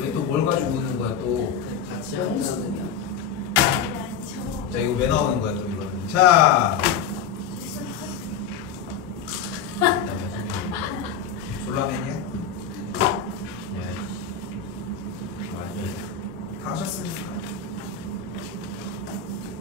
왜 또 뭘 가지고 오는 거야 또? 같이 한다는. 자 이거 왜 나오는 거야 또 이거는? 자 졸라맨이야? 네. 맞아요. 다 하셨습니까?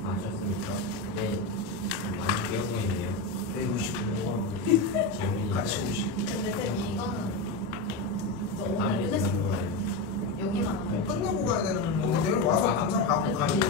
아셨습니까? 네. 많이 배우고 있네요. 네 오시고 지영이 같이 오시고. 근데 쌤 이거는 너무 다음에 유네스 되는 거예요. 여기만 하면 끝내고 가야 되는 건데 내일 와서 항상 받고 가면 돼.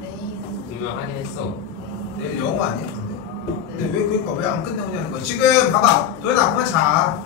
내일은 분명 하긴 했어. 내일 영어 아니야 근데 왜 그러니까 왜 안 끝내오냐는 거야. 지금 봐봐 도현아 그만 자.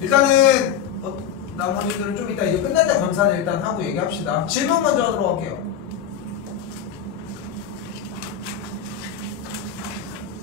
일단은 나머지들은 좀 이따 이제 끝날 때 검사는 일단 하고 얘기합시다. 질문 먼저 하도록 할게요.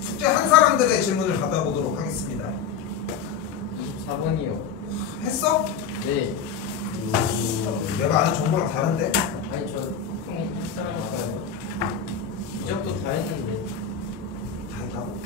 숙제 한 사람들의 질문을 받아보도록 하겠습니다. 24번이요. 했어? 네. 내가 아는 정보랑 다른데? 아니 저 형이 했잖아요. 이적도 다 했는데. 다 했다고?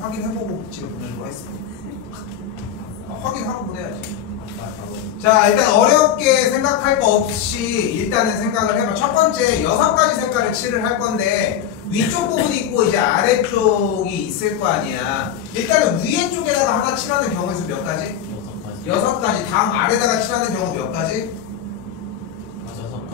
확인해보고 집에 보내도록 하겠습니다. 확인하고 보내야지. 자 일단 어렵게 생각할 거 없이 일단은 생각을 해봐. 첫 번째 6가지 색깔을 칠을 할 건데 위쪽 부분이 있고 이제 아래쪽이 있을 거 아니야. 일단은 위에 쪽에다가 하나 칠하는 경우의 수 몇 가지? 6가지. 다음 아래다가 칠하는 경우 몇 가지?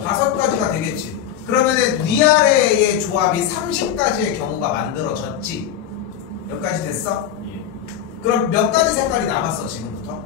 5가지가 되겠지. 그러면은 위아래의 조합이 30가지의 경우가 만들어졌지. 몇 가지 됐어? 예. 그럼 몇 가지 색깔이 남았어 지금부터?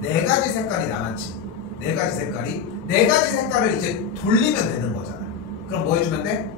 네 4가지 가지. 색깔이 남았지. 4가지 색깔이 4가지 색깔을 이제 돌리면 되는 거잖아. 그럼 뭐 해주면 돼?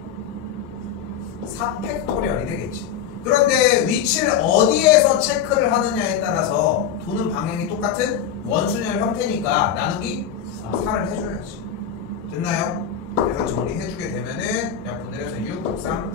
4팩토리얼이 되겠지. 그런데 위치를 어디에서 체크를 하느냐에 따라서 도는 방향이 똑같은 원순열 형태니까 나누기 4를 해줘야지. 됐나요? 그래서 정리해주게 되면은 약분을 해서 6 곱상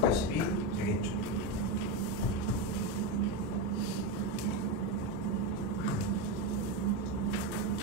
182 되겠죠.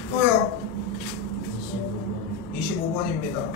또요. 25번입니다.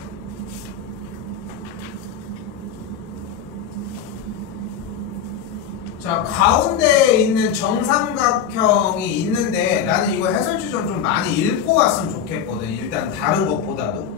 자 가운데에 있는 정삼각형이 있는데 나는 이거 해설지점 좀 많이 읽고 왔으면 좋겠거든. 일단 다른 것보다도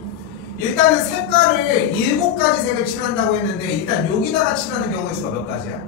일단은 색깔을 7가지 색을 칠한다고 했는데 일단 여기다가 칠하는 경우의 수가 몇 가지야?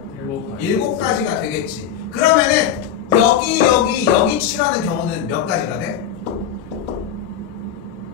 7가지가 되겠지. 그러면은 여기 칠하는 경우는 몇 가지가 돼?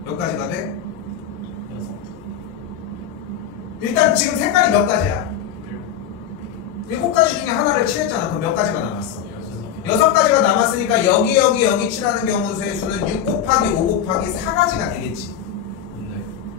몇 가지가 돼? 일단 지금 색깔이 몇 가지야? 7가지 중에 하나를 칠했잖아. 그럼 몇 가지가 남았어? 6가지가 남았으니까 여기 칠하는 경우 수의 수는 6 곱하기 5 곱하기 4가지가 되겠지.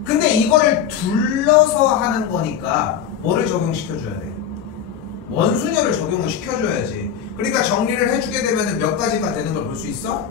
근데 이거를 둘러서 하는 거니까 뭐를 적용시켜줘야 돼? 원순열을 적용을 시켜줘야지. 그러니까 정리를 해주게 되면 몇 가지가 되는 걸 볼 수 있어?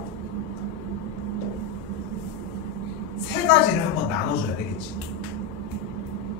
3가지를 한번 나눠줘야 되겠지.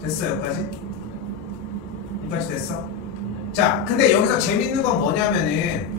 됐어 여기까지? 여기까지 됐어? 자 근데 여기서 재밌는 건 뭐냐면은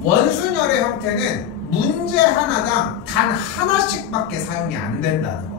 원순열의 형태는 문제 하나당 단 하나씩밖에 사용이 안 된다는 거.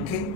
오케이?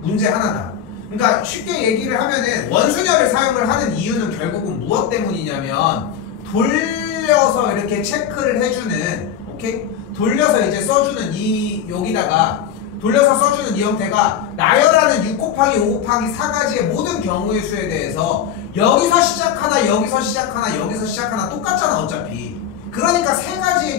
문제 하나당. 그러니까 쉽게 얘기를 하면은 원순열을 사용을 하는 이유는 결국은 무엇 때문이냐면 돌려서 이렇게 체크를 해주는, 오케이? 돌려서 이제 써주는 이 여기다가 돌려서 써주는 이 형태가 나열하는 6 곱하기 5 곱하기 4가지의 모든 경우의 수에 대해서 여기서 시작하나 여기서 시작하나 여기서 시작하나 똑같잖아 어차피. 그러니까 3가지의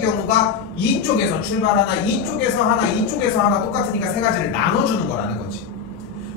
경우가 이쪽에서 출발하나 이쪽에서 하나 이쪽에서 하나 똑같으니까 3가지를 나눠주는 거라는 거지.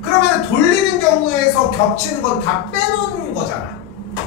그러면 돌리는 경우에서 겹치는 건 다 빼놓는 거잖아.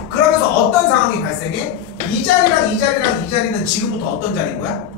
그러면서 어떤 상황이 발생해? 이 자리랑 이 자리랑 이 자리는 지금부터 어떤 자리인 거야?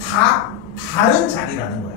다 다른 자리라는 거야.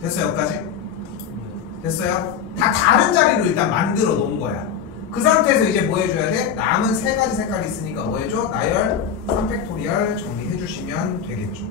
됐어요 여기까지? 됐어요? 다 다른 자리로 일단 만들어 놓은 거야. 그 상태에서 이제 뭐 해줘야 돼? 남은 3가지 색깔이 있으니까 뭐 해줘? 나열 3팩토리얼 정리해 주시면 되겠죠.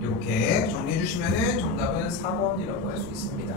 이렇게 정리해 주시면은 정답은 4번이라고 할 수 있습니다.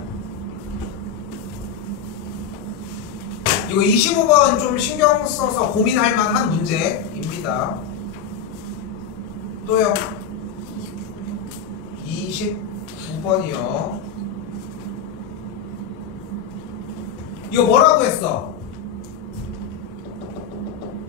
이거 25번 좀 신경 써서 고민할 만한 문제입니다. 또요. 29번이요. 이거 뭐라고 했어?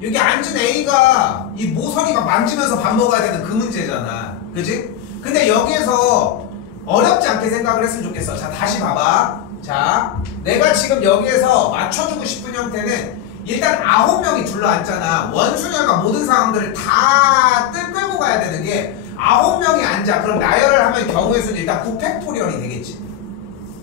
여기 앉은 A가 이 모서리 막 만지면서 밥 먹어야 되는 그 문제잖아. 그지? 근데 여기에서 어렵지 않게 생각을 했으면 좋겠어. 자, 다시 봐봐. 자, 내가 지금 여기에서 맞춰주고 싶은 형태는 일단 9명이 둘러앉잖아. 원순열과 모든 상황들을 다 끌고 가야 되는 게 9명이 앉아. 그럼 나열을 하면 경우의 수는 일단 9팩토리얼이 되겠지.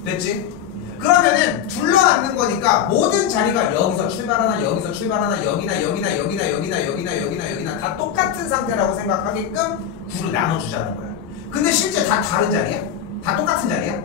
됐지? 그러면은 둘러앉는 거니까 모든 자리가 여기서 출발하나 여기서 출발하나 여기나 여기나 여기나 여기나 여기나 여기나 여기나 다 똑같은 상태라고 생각하게끔 구를 나눠주자는 거야. 근데 실제 다 다른 자리야? 다 똑같은 자리야?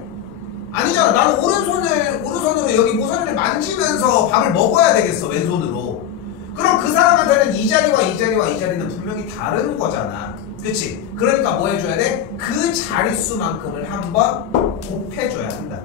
아니잖아. 나는 오른손으로 여기 모서리를 만지면서 밥을 먹어야 되겠어, 왼손으로. 그럼 그 사람한테는 이 자리와 이 자리와 이 자리는 분명히 다른 거잖아. 그치? 그러니까 뭐 해줘야 돼? 그 자릿수만큼을 한번 곱해줘야 한다.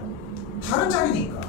다른 자리니까.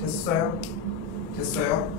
됐어요? 됐어요?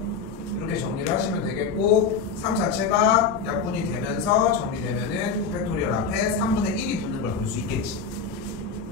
이렇게 정리를 하시면 되겠고 3 자체가 약분이 되면서 정리되면은 9팩토리얼 앞에 3분의 1이 붙는 걸 볼 수 있겠지.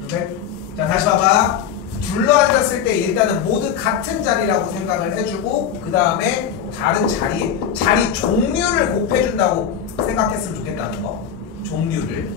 오케이? 자, 다시 봐봐. 둘러앉았을 때 일단은 모두 같은 자리라고 생각을 해주고 그 다음에 다른 자리 종류를 곱해준다고 생각했으면 좋겠다는 거. 종류를.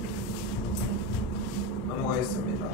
넘어가겠습니다.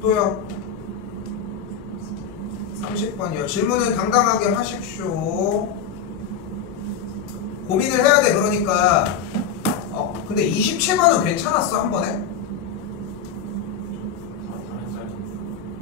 또요. 30번이요. 질문은 당당하게 하십시오. 고민을 해야 돼. 그러니까 근데 27번은 괜찮았어 한 번에?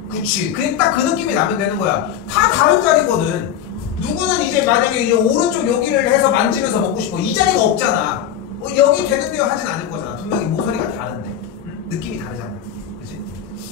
그치. 그냥 딱 그 느낌이 나면 되는 거야. 다 다른 자리거든. 누구는 이제 만약에 이제 오른쪽 여기를 해서 만지면서 먹고 싶어. 이 자리가 없잖아. 여기 되는데요 하진 않을 거잖아. 분명히 모서리가 다른데. 응? 느낌이 다르잖아. 그치?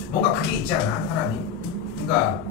뭔가 그게 있지 않아? 사람이. 그러니까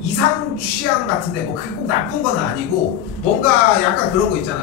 이상 취향 같은데 뭐 그게 꼭 나쁜 건 아니고 뭔가 약간 그런 거 있잖아.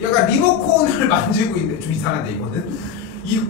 약간 리모컨을 만지고 있는데 좀 이상한데 이거는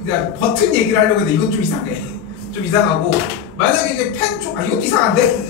그냥 버튼 얘기를 하려고 했는데 이건 좀 이상해. 좀 이상하고 만약에 이제 펜 쪽 이것도 이상한데.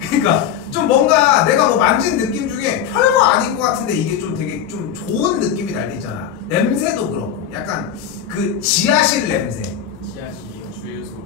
그러니까 좀 뭔가 내가 뭐 만진 느낌 중에 별거 아닌 것 같은데 이게 좀 되게 좀 좋은 느낌이 날리잖아. 냄새도 그렇고 약간 그 지하실 냄새.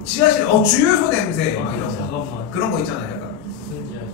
지하실 주유소 냄새 막 이런 거. 잠깐만. 그런 거 있잖아 약간. 무슨 지하실?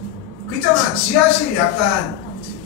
그 있잖아 지하실 약간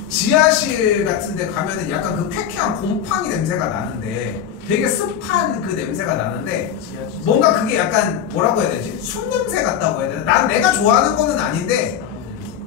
지하실 같은데 가면은 약간 그 쾌쾌한 곰팡이 냄새가 나는데 되게 습한 그 냄새가 나는데 뭔가 그게 약간 뭐라고 해야 되지? 술 냄새 같다고 해야 되나? 난 내가 좋아하는 거는 아닌데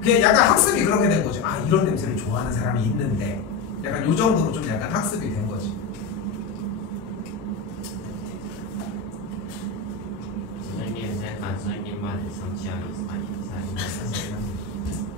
그냥 약간 학습이 그렇게 된 거지. 아 이런 냄새를 좋아하는 사람이 있는데 약간 요 정도로 좀 약간 학습이 된 거지.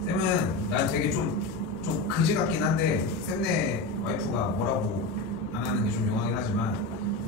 쌤은 난 되게 좀 그지 같긴 한데 쌤네 와이프가 뭐라고 안 하는 게 좀 용하긴 하지만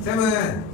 쌤은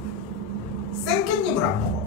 생깻잎을 안 먹어.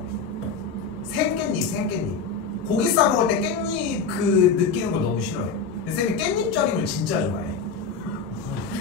생깻잎 고기 싸 먹을 때 깻잎 그 느끼는 걸 너무 싫어해. 근데 쌤이 깻잎 절임을 진짜 좋아해.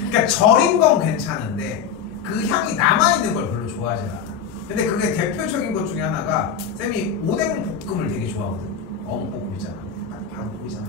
그러니까 절인 건 괜찮은데 그 향이 남아있는 걸 별로 좋아하지 않아. 근데 그게 대표적인 것 중에 하나가 쌤이 오뎅 볶음을 되게 좋아하거든. 어묵 볶음 있잖아. 딱 바로 보이잖아.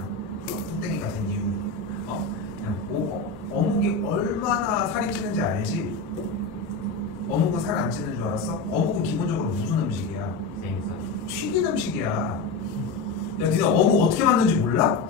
땡땡이가 된 이유. 어묵이 얼마나 살이 찌는지 알지? 어묵은 살 안 찌는 줄 알았어? 어묵은 기본적으로 무슨 음식이야? 생선. 튀긴 음식이야. 야, 니네 어묵 어떻게 만드는지 몰라?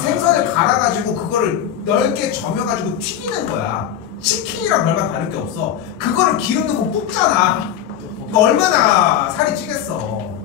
생선을 갈아가지고 그거를 넓게 점여가지고 튀기는 거야. 치킨이랑 별반 다를 게 없어. 그거를 기름 넣고 볶잖아. 그러니까 얼마나 살이 찌겠어.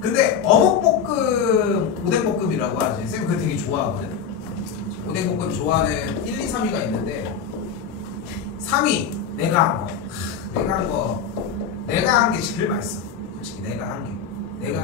근데 어묵볶음, 오뎅볶음이라고 하지. 쌤이 그거 되게 좋아하거든. 오뎅볶음 좋아하는 1, 2, 3위가 있는데 3위 내가 한 게 제일 맛있어. 솔직히 내가 한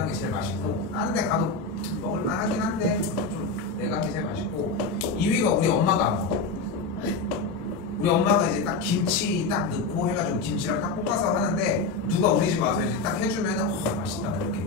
게 제일 맛있고 다른 데 가도 먹을만 하긴 한데 좀 내가 한 게 제일 맛있고 2위가 우리 엄마가 한 거. 우리 엄마가 이제 딱 김치 딱 넣고 해가지고 김치랑 딱 볶아서 하는데 누가 우리 집 와서 이제 딱 해주면은 맛있다 이렇게.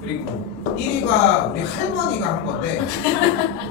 그리고 1위가 우리 할머니가 한 건데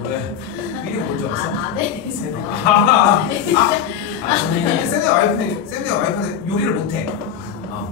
왜? 1위가 뭔지 알았어? 아네. 쌤네 와이프는 요리를 못해.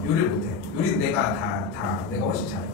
요리를 못해. 요리는 내가 다 내가 훨씬 잘해.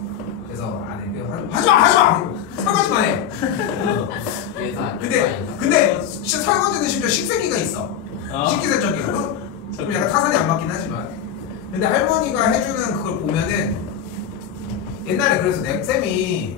그래서 안 해. 하지마! 설거지만 해. 근데 설거지는 심지어 식세기가 있어. 식기세척기가. 좀 약간 타산이 안 맞긴 하지만. 근데 할머니가 해주는 그걸 보면은 옛날에 그래서 쌤이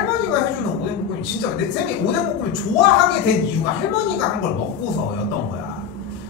할머니가 해주는 오뎅볶음이 진짜 근데 쌤이 오뎅볶음을 좋아하게 된 이유가 할머니가 한 걸 먹고서였던 거야.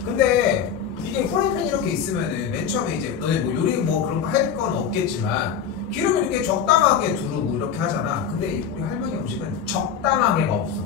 근데 이게 프라이팬 이렇게 있으면은 맨 처음에 이제 너네 뭐 요리 뭐 그런 거 할 건 없겠지만 기름을 이렇게 적당하게 두르고 이렇게 하잖아. 근데 우리 할머니 음식은 적당하게가 없어.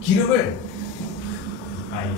기름을 아이고.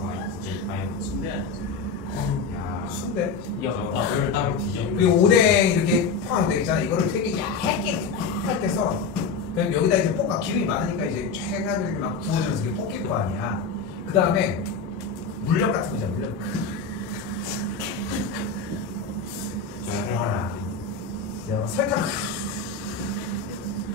와 진짜 아이고 순대. 야. 순대 열 따로 뒤져. 그리고 오뎅 이렇게 포함되어 있잖아. 이거를 되게 얇게 이렇게 막 썰어. 그럼 여기다 이제 볶아 기름이 많으니까 이제 쫙 이렇게 막 구워지면서 이렇게 볶일 거 아니야. 그 다음에 물엿 같은 거잖아. 물엿. 와, 설탕.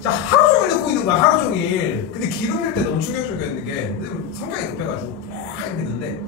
자 하루 종일 넣고 있는 거야. 하루 종일. 근데 기름 넣을 때 너무 충격적이었는 게 성격이 급해가지고 쫙 이렇게 넣는데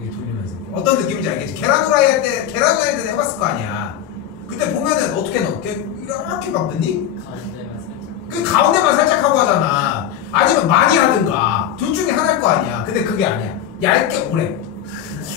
이게 돌리면서 어떤 느낌인지 알겠지? 계란 후라이 할 때 계란 후라이 할 때 해봤을 거 아니야. 그때 보면은 어떻게 넣어? 이렇게 막 넣니? 가운데만 살짝. 그 가운데만 살짝 하고 하잖아. 아니면 많이 하든가 둘 중에 하나일 거 아니야. 근데 그게 아니야. 얇게 오래.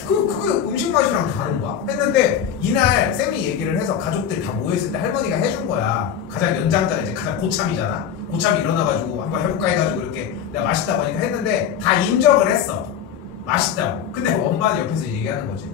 그게 음식 맛이랑 다른 거야? 했는데 이날 쌤이 얘기를 해서 가족들 다 모여있을 때 할머니가 해준 거야. 가장 연장자가 이제 가장 고참이잖아. 고참이 일어나가지고 한번 해볼까 해가지고 이렇게 내가 맛있다고 하니까 했는데 다 인정을 했어. 맛있다고. 근데 엄마는 옆에서 얘기하는 거지.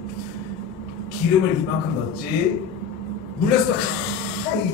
기름을 이만큼 넣었지. 물엿도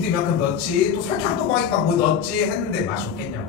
이만큼 넣었지. 또 설탕 또 막 뭐 넣었지 했는데 맛이 없겠냐고.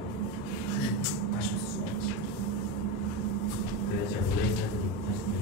맛이 없을 수가 없지. 근데 제가 오뎅 사드리고 하시네.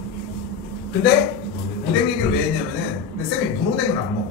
근데 오뎅 얘기를 왜 했냐면은 근데 쌤이 무로댕을 안 먹어.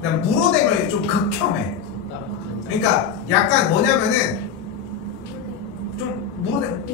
난 무로댕을 좀 극혐해. 그러니까 약간 뭐냐면은 좀 무로댕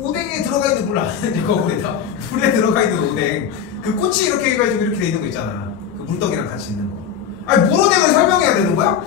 오뎅에 들어가 있는 물 아는지 거기다 물에 들어가 있는 오뎅 그 꼬치 이렇게 해가지고 이렇게 돼 있는 거 있잖아. 그 물떡이랑 같이 있는 거. 아니 무로댕을 설명해야 되는 거야?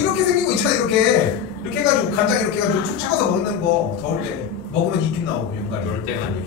이렇게 생긴 거 있잖아. 이렇게 해가지고 간장 이렇게 해가지고 쭉 찍어서 먹는 거. 더울 때 먹으면 입김 나오고 윤가리. 넣을 때가 아니고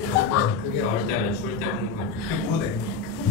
그게 넣을 때가 아니라 추울 때 먹는 거. 그게 무로댕.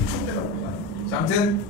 추울 때 먹는 거야. 자 아무튼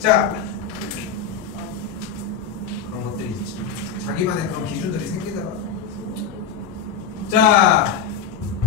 자 그런 것들이 있지. 자기만의 그런 기준들이 생기더라. 자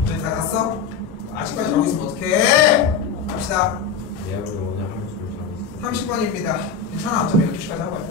저희 다 갔어? 아직까지 저기 있으면 어떡해? 갑시다. 내가 오늘 하루 종일 자고 있어. 30번입니다. 괜찮아. 어차피 12시까지 하고 와요.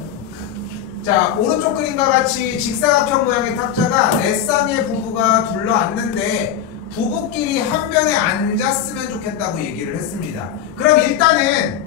자 오른쪽 그림과 같이 직사각형 모양의 탁자가 네 쌍의 부부가 둘러앉는데 부부끼리 한 변에 앉았으면 좋겠다고 얘기를 했습니다. 그럼 일단은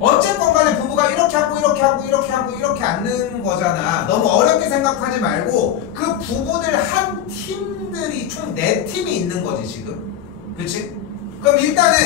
어쨌건 간에 부부가 이렇게 하고 이렇게 하고 이렇게 하고 이렇게 앉는 거잖아. 너무 어렵게 생각하지 말고 그 부부들 한 팀들이 총 4팀이 있는 거지 지금. 그치? 그럼 일단은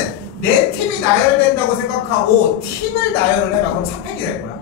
4팀이 나열된다고 생각하고 팀을 나열을 해봐. 그럼 4팩이 될 거야.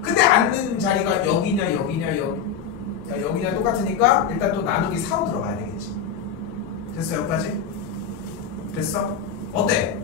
근데 앉는 자리가 여기냐 여기냐 여기냐 똑같으니까 일단 또 나누기 4로 들어가야 되겠지. 됐어? 여기까지? 됐어? 어때?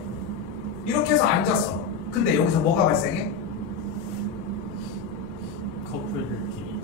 이렇게 해서 앉았어. 근데 여기서 뭐가 발생해?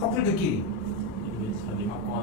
커플들끼리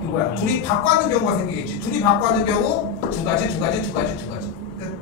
이거 뭐야? 둘이 바꿔 하는 경우가 생기겠지. 둘이 바꿔 하는 경우 두 가지 끝.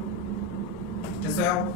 됐어요?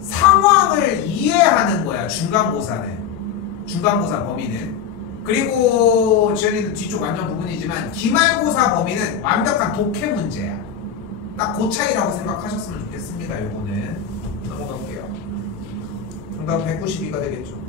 상황을 이해하는 거야. 중간고사는 중간고사 범위는. 그리고 지연이는 뒤쪽 완전 부분이지만 기말고사 범위는 완벽한 독해 문제야. 딱 그 차이라고 생각하셨으면 좋겠습니다. 요거는 넘어갈게요. 정답 192가 되겠죠.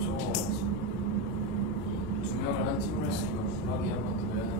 저거 두 명을 한 팀으로 했으니까 구하기 한 번 더 해야 되나?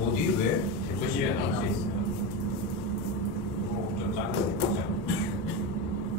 어디? 왜? 190에 나올 수 있어요. 이거 좀 작은 거죠?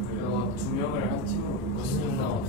그리고 두 명을 한 팀으로 무슨 나와?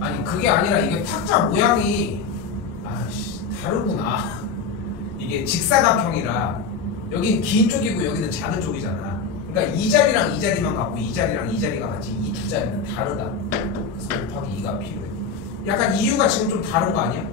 아니 그게 아니라 이게 탁자 모양이 아씨 다르구나. 이게 직사각형이라 여긴 긴 쪽이고 여기는 작은 쪽이잖아. 그러니까 이 자리랑 이 자리만 갖고 이 자리랑 이 자리가 같이 이 두 자리는 다르다. 그래서 곱하기 2가 필요해. 약간 이유가 지금 좀 다른 거 아니야?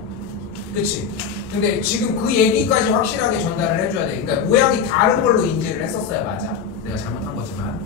그치? 근데 지금 그 얘기까지 확실하게 전달을 해줘야 돼. 그러니까 모양이 다른 걸로 인지를 했었어야 맞아. 내가 잘못한 거지만.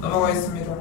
넘어가겠습니다.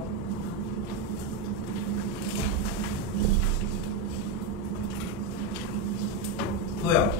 또요.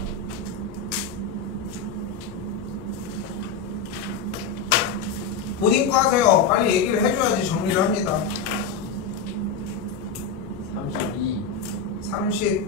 본인 거 수고하세요. 빨리 얘기를 해줘야지 정리를 합니다. 32 30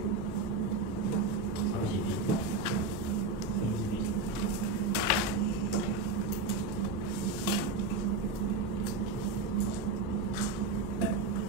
32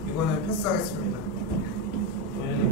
이거는 패스하겠습니다.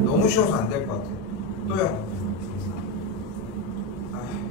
너무 쉬워서 안 될 것 같아. 또요.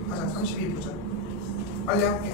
하자. 32 보자. 빨리 할게.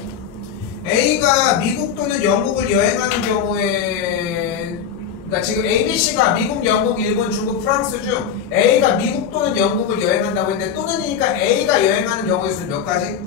A가 미국 또는 영국을 여행하는 경우에, 그러니까 지금 ABC가 미국, 영국, 일본, 중국, 프랑스 중 A가 미국 또는 영국을 여행한다고 했는데 또는이니까 A가 여행하는 경우의 수는 몇 가지?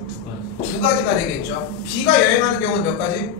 두 가지가 되겠죠. B가 여행하는 경우는 몇 가지?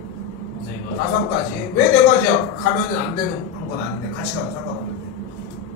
다섯 가지. 왜 네 가지야? 가면은 안 되는 건 아닌데 같이 가도 상관없는데.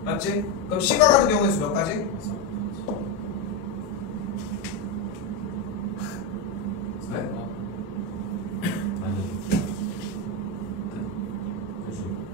맞지? 그럼 C가 가는 경우의 수 몇 가지? 네?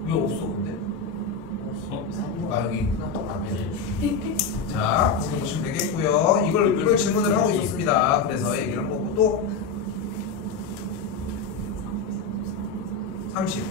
왜 없어 근데? 아 여기 있구나. 자, 거기 보시면 되겠고요. 이걸 질문을 하고 있었습니다. 그래서 얘기를 한 거고 또 30.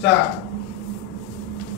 자,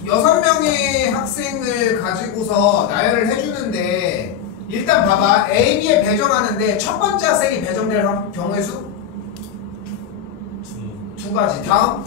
6명의 학생을 가지고서 나열을 해주는데 일단 봐봐. A, B에 배정하는데 첫 번째 학생이 배정될 경우의 수? 두 가지. 다음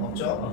없죠?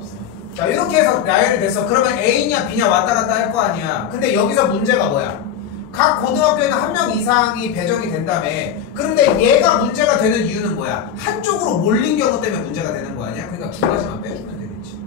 자, 이렇게 해서 나열이 됐어. 그러면 A냐 B냐 왔다 갔다 할 거 아니야. 근데 여기서 문제가 뭐야? 각 고등학교에는 한 명 이상이 배정이 된다며. 그런데 얘가 문제가 되는 이유는 뭐야? 한쪽으로 몰린 경우 때문에 문제가 되는 거 아니야? 그러니까 두 가지만 빼주면 되겠지.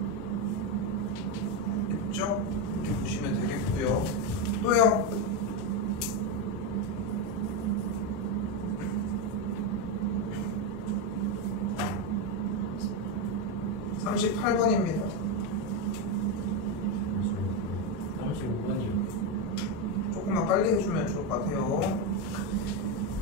됐죠? 이렇게 보시면 되겠고요. 또요. 38번입니다. 35번이요. 조금만 빨리 해주면 좋을 것 같아요.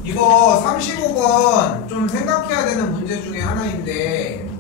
이거 35번 좀 생각해야 되는 문제 중에 하나인데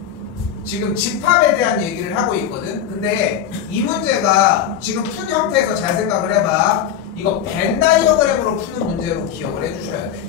지금 집합에 대한 얘기를 하고 있거든. 근데 이 문제가 지금 푼 형태에서 잘 생각을 해봐. 이거 벤 다이어그램으로 푸는 문제로 기억을 해주셔야 돼.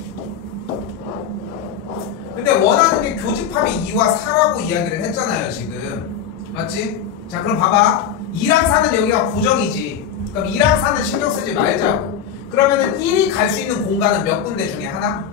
근데 원하는 게 교집합이 2와 4라고 이야기를 했잖아요 지금. 맞지? 자 그럼 봐봐. 2랑 4는 여기가 고정이지. 그럼 2랑 4는 신경 쓰지 말자고. 그러면은 1이 갈 수 있는 공간은 몇 군데 중에 하나?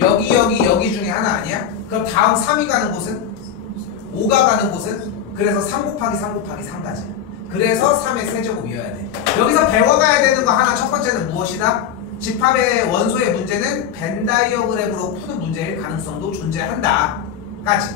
여기 중에 하나 아니야? 그럼 다음 3이 가는 곳은? 5가 가는 곳은? 그래서 3 곱하기 3 곱하기 3가지. 그래서 3의 세제곱이어야 돼. 여기서 배워가야 되는 거 하나 첫 번째는 무엇이다? 집합의 원소의 문제는 벤 다이어그램으로 푸는 문제일 가능성도 존재한다 까지.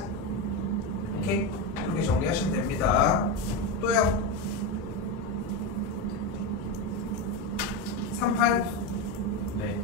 오케이? 이렇게 정리하시면 됩니다. 또요. 38. 네.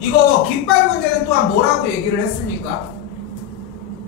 이거 깃발 문제는 또한 뭐라고 얘기를 했습니까?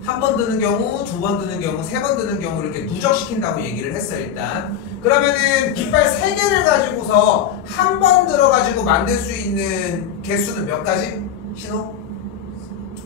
한 번 드는 경우, 두 번 드는 경우, 세 번 드는 경우 이렇게 누적시킨다고 얘기를 했어요 일단. 그러면은 깃발 3개를 가지고서 한 번 들어가지고 만들 수 있는 개수는 몇 가지? 신호?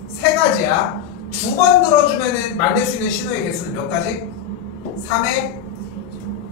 3가지야. 두 번 들어주면은 만들 수 있는 신호의 개수는 몇 가지? 3의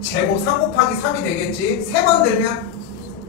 제곱, 3 곱하기 3이 되겠지. 3번 들면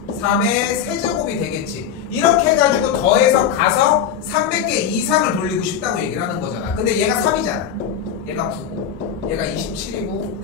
3의 세제곱이 되겠지. 이렇게 해가지고 더해서 가서 300개 이상을 돌리고 싶다고 얘기를 하는 거잖아. 근데 얘가 3이잖아. 얘가 9고 얘가 27이고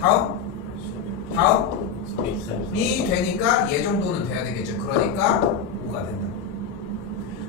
다음이 되니까 얘 정도는 돼야 되겠죠. 그러니까 5가 된다.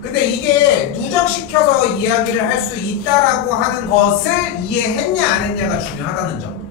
근데 이게 누적시켜서 이야기를 할 수 있다라고 하는 것을 이해했냐 안 했냐가 중요하다는 점.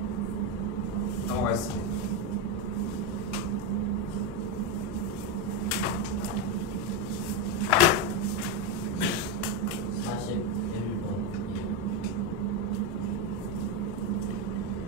넘어가겠습니다.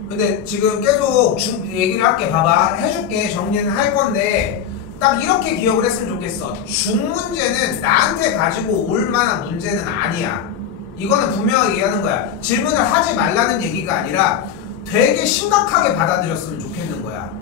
근데 지금 계속 얘기를 할게. 봐봐. 해줄게. 정리는 할 건데 딱 이렇게 기억을 했으면 좋겠어. 중문제는 나한테 가지고 올 만한 문제는 아니야. 이거는 분명하게 얘기하는 거야. 질문을 하지 말라는 얘기가 아니라 되게 심각하게 받아들였으면 좋겠는 거야.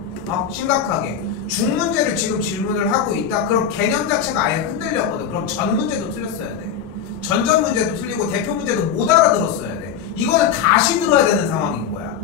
심각하게. 중문제를 지금 질문을 하고 있다. 그럼 개념 자체가 아예 흔들렸거든. 그럼 전 문제도 틀렸어야 돼. 전전 문제도 틀리고 대표 문제도 못 알아들었어야 돼. 이거는 다시 들어야 되는 상황인 거야.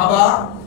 봐봐.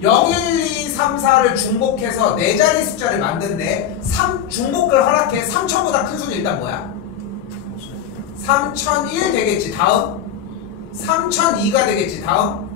0, 1, 2, 3, 4를 중복해서 네 자리 숫자를 만든데 중복을 허락해. 3000보다 큰 수는 일단 뭐야? 3001 되겠지. 다음 3002가 되겠지. 다음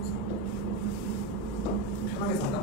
편하게 산다.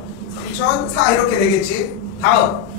3004 이렇게 되겠지. 다음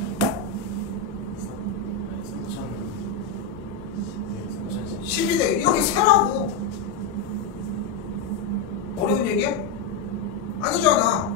12 되겠지. 이렇게 세라고. 어려운 얘기야? 아니잖아.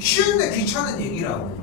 쉬운데 귀찮은 얘기라고.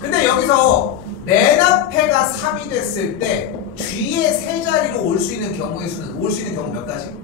근데 여기서 맨 앞에가 3이 됐을 때 뒤에 세 자리로 올 수 있는 경우의 수는 올 수 있는 경우 몇 가지?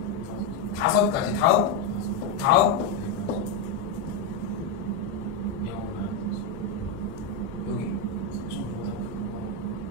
5가지. 다음 여기.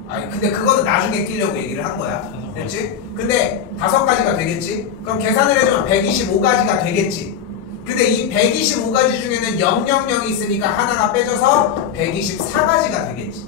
아니 근데 그거는 나중에 끼려고 얘기를 한 거야. 됐지? 근데 5가지가 되겠지? 그럼 계산을 해주면 125가지가 되겠지? 근데 이 125가지 중에는 000이 있으니까 하나가 빼져서 124가지가 되겠지.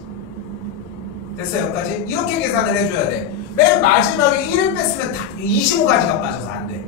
됐어? 여기까지? 이렇게 계산을 해줘야 돼. 맨 마지막에 1을 뺐으면 다 25가지가 빠져서 안 돼.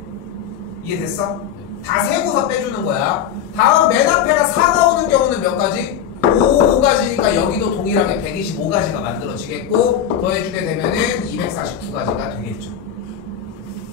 이해됐어? 다 세고서 빼주는 거야. 다음 맨 앞에가 4가 오는 경우는 몇 가지? 5가지니까 여기도 동일하게 125가지가 만들어지겠고 더해주게 되면은 249가지가 되겠죠.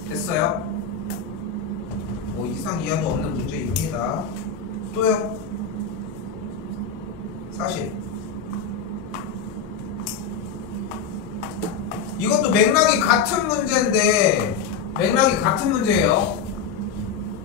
됐어요? 뭐 이상 이하도 없는 문제입니다. 또요. 40. 이것도 맥락이 같은 문제인데 맥락이 같은 문제예요.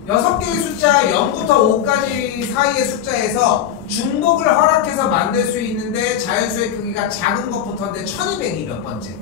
6개의 숫자 0부터 5까지 사이의 숫자에서 중복을 허락해서 만들 수 있는데 자연수의 크기가 작은 것부터인데 1200이 몇 번째?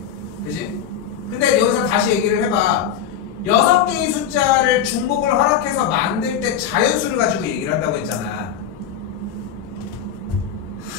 그지? 근데 여기서 다시 얘기를 해봐. 6개의 숫자를 중복을 허락해서 만들 때 자연수를 가지고 얘기를 한다고 했잖아.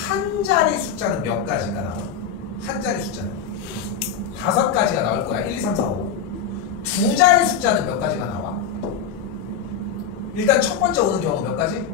한 자리 숫자는 몇 가지가 나와? 한 자리 숫자는 5가지가 나올 거야. 1, 2, 3, 4, 5. 두 자리 숫자는 몇 가지가 나와? 일단 첫 번째 오는 경우 몇 가지?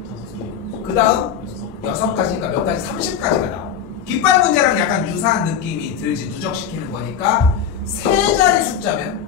그 다음 6가지니까 몇 가지? 30가지가 나와. 깃발 문제랑 약간 유사한 느낌이 들지. 누적시키는 거니까 세 자리 숫자면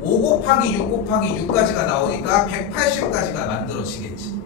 5 곱하기 6 곱하기 6까지가 나오니까 180까지가 만들어지겠지.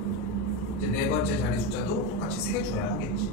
이제 네 번째 자리 숫자도 똑같이 세줘야 하겠지.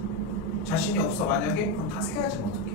자신이 없어 만약에? 그럼 다 세야지 뭐 어떡해.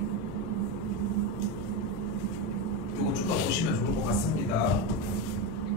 이거 좀 더 보시면 좋을 것 같습니다.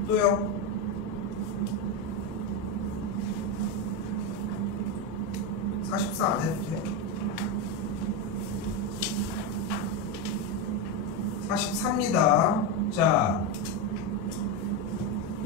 또요. 안 해도 돼. 44입니다. 자,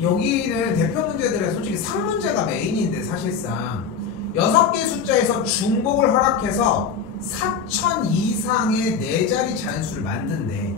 여기는 대표 문제들은 솔직히 3문제가 메인인데 사실상 6개 숫자에서 중복을 허락해서 4000 이상의 4자리 자연수를 만든대.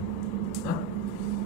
어?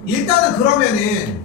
일단은 그러면은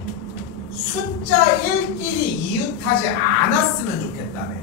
숫자 1끼리 이웃하지 않았으면 좋겠다며.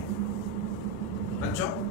맞죠?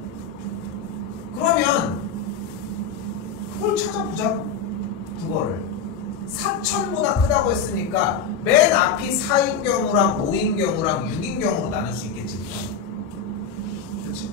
그러면 그걸 찾아보자고. 그거를 4000보다 크다고 했으니까 맨 앞이 4인 경우랑 5인 경우랑 6인 경우로 나눌 수 있겠지. 그렇지?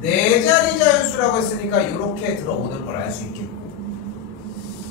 네 자리 자연수라고 했으니까 이렇게 들어오는 걸 알 수 있겠고.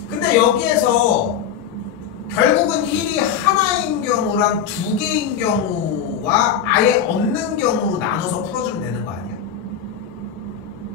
근데 여기에서 결국은 1이 하나인 경우랑 2개인 경우와 아예 없는 경우로 나눠서 풀어주면 되는 거 아니야?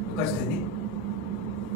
여기까지 됐니?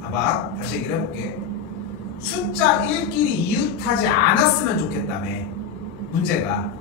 봐봐. 다시 얘기를 해볼게. 숫자 1끼리 이웃하지 않았으면 좋겠다며. 문제가.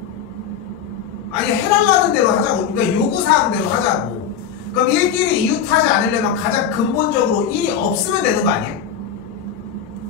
아니 해달라는 대로 하자고. 그러니까 요구사항대로 하자고. 그럼 1끼리 이웃하지 않으려면 가장 근본적으로 1이 없으면 되는 거 아니야?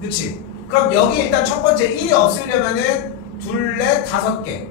그치? 그럼 여기 일단 첫 번째 1이 없으려면은 둘, 넷, 5개.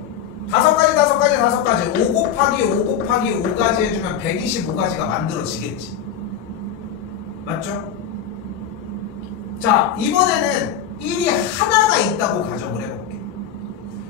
5가지 5 곱하기 5 곱하기 5까지 해주면 125가지가 만들어지겠지. 맞죠? 자, 이번에는 1이 하나가 있다고 가정을 해볼게.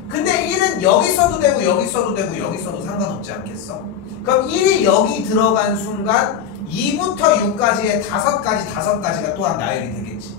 근데 1은 여기 써도 되고 여기 써도 되고 여기 써도 상관없지 않겠어? 그럼 1이 여기 들어간 순간 2부터 6까지의 5가지가 또한 나열이 되겠지.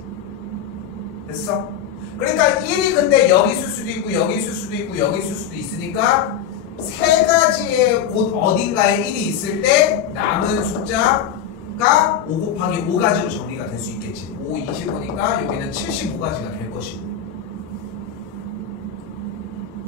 됐어? 그러니까 1이 근데 여기 있을 수도 있고 여기 있을 수도 있고 여기 있을 수도 있으니까 세 가지의 곳 어딘가에 1이 있을 때 남은 숫자가 5 곱하기 5가지로 정리가 될 수 있겠지. 5, 25니까 여기는 75가지가 될 것이고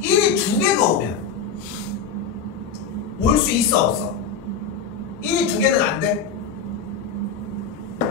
1이 2개가 오면 올 수 있어 없어? 1이 두 개는 안 돼?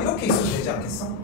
이렇게 있어도 되지 않겠어?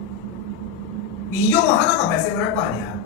이 경우 하나가 발생을 할 거 아니야.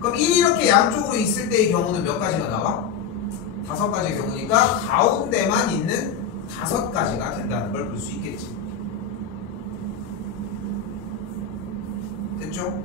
그럼 1이 이렇게 양쪽으로 있을 때의 경우는 몇 가지가 나와? 5가지의 경우니까 가운데만 있는 5가지가 된다는 걸 볼 수 있겠지. 됐죠?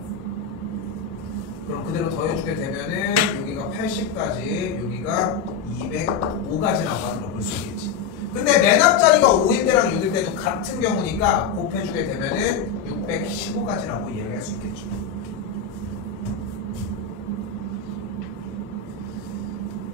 그럼 그대로 더해주게 되면은 여기가 80까지, 여기가 205가지라고 하는 걸 볼 수 있겠지. 근데 맨 앞자리가 5일 때랑 6일 때도 같은 경우니까 곱해주게 되면은 615가지라고 이해할 수 있겠죠.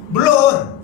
물론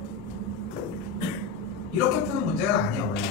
이렇게 푸는 문제는 아니야 원래.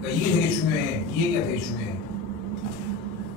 그러니까 이게 되게 중요해. 이 얘기가 되게 중요해.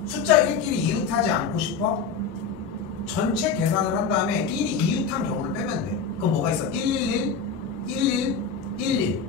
숫자 1끼리 이웃하지 않고 싶어? 전체 계산을 한 다음에 1이 이웃한 경우를 빼면 돼. 그럼 뭐가 있어? 111, 11, 11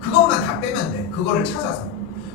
그것만 다 빼면 돼. 그거를 찾아서.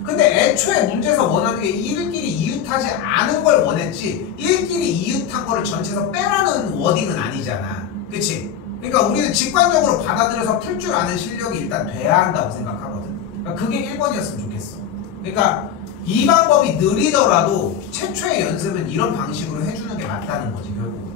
근데 애초에 문제에서 원하는 게 1끼리 이웃하지 않은 걸 원했지 1끼리 이웃한 거를 전체에서 빼라는 워딩은 아니잖아. 그치? 그러니까 우리는 직관적으로 받아들여서 풀 줄 아는 실력이 일단 돼야 한다고 생각하거든. 그러니까 그게 1번이었으면 좋겠어. 그러니까 이 방법이 느리더라도 최초의 연습은 이런 방식으로 해주는 게 맞다는 거지 결국은.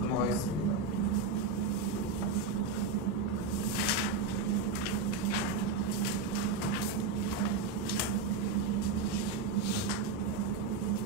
넘어가겠습니다.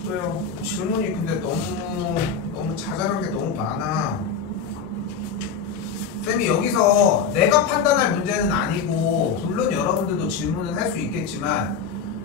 왜요? 질문이 근데 너무 자잘한 게 너무 많아. 쌤이 여기서 내가 판단할 문제는 아니고 물론 여러분들도 질문을 할 수 있겠지만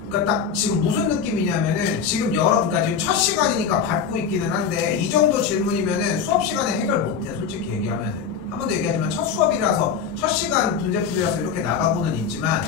그러니까 딱 지금 무슨 느낌이냐면은 지금 그러니까 지금 첫 시간이니까 받고 있기는 한데 이 정도 질문이면은 수업 시간에 해결 못해 솔직히 얘기하면은. 한 번 더 얘기하지만 첫 수업이라서 첫 시간 문제풀이라서 이렇게 나가고는 있지만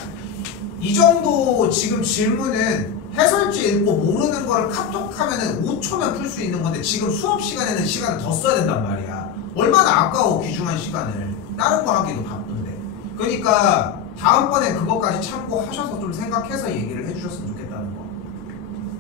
이 정도 지금 질문은 해설지 읽고 모르는 거를 카톡하면은 5초면 풀 수 있는 건데 지금 수업 시간에는 시간을 더 써야 된단 말이야. 얼마나 아까워 귀중한 시간을. 다른 거 하기도 바쁜데. 그러니까 다음번엔 그것까지 참고하셔서 좀 생각해서 얘기를 해주셨으면 좋겠다는 거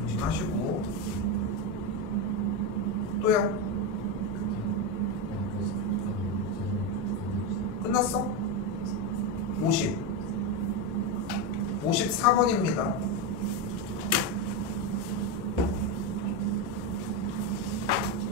인식하시고. 또요? 끝났어? 54번입니다.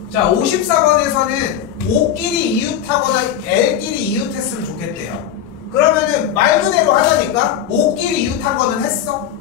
자, 54번에서는 O끼리 이웃하거나 L끼리 이웃했으면 좋겠대요. 그러면은 말 그대로 하자니까 O끼리 이웃한 거는 했어?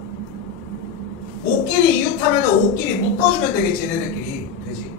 O끼리 이웃하면은 O끼리 묶어주면 되겠지 얘네들끼리. 되지.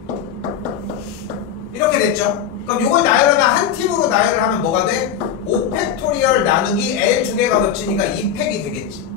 이렇게 됐죠? 그럼 요걸 나열하면 한 팀으로 나열을 하면 뭐가 돼? 5팩토리얼 나누기 L 두 개가 겹치니까 2팩이 되겠지.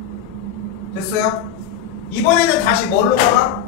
됐어요? 이번에는 다시 뭘로 가봐?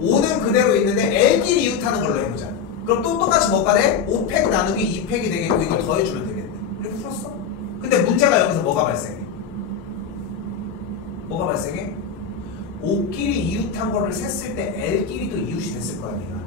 5는 그대로 있는데 L끼리 이웃하는 걸로 해보자. 그럼 또 똑같이 뭐가 돼? 5팩 나누기 2팩이 되겠고 이걸 더해주면 되겠네. 이렇게 풀었어? 근데 문제가 여기서 뭐가 발생해? 뭐가 발생해? 5끼리 이웃한 거를 셌을 때 L끼리도 이웃이 됐을 거 아니야.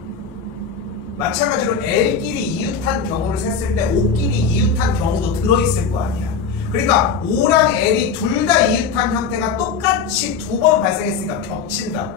마찬가지로 L끼리 이웃한 경우를 셌을 때 5끼리 이웃한 경우도 들어있을 거 아니야. 그러니까 5랑 L이 둘 다 이웃한 형태가 똑같이 두 번 발생했으니까 겹친다.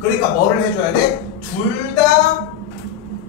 그러니까 뭐를 해줘야 돼? 둘 다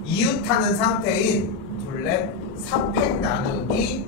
이웃하는 상태인 둘레 4팩 나누기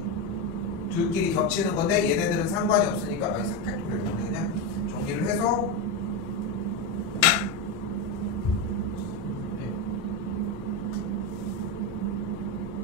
둘끼리 겹치는 건데 얘네들은 상관이 없으니까 아니 4팩도 그냥 정리를 해서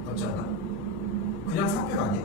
맞지 않아? 그냥 4팩 아니야?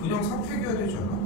그냥 4팩이어야 되지 않아?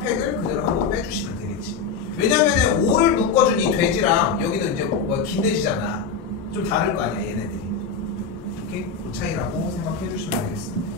4팩을 그대로 한번 빼주시면 되겠지. 왜냐면은 5를 묶어준 이 돼지랑 여기는 이제 뭐 긴돼지잖아. 좀 다를 거 아니야 얘네들이. 이렇게 그 차이라고 생각해 주시면 되겠습니다.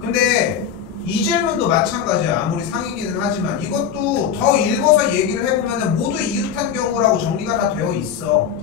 근데 이 질문도 마찬가지야. 아무리 상이기는 하지만 이것도 더 읽어서 얘기를 해보면은 모두 이웃한 경우라고 정리가 다 되어 있어.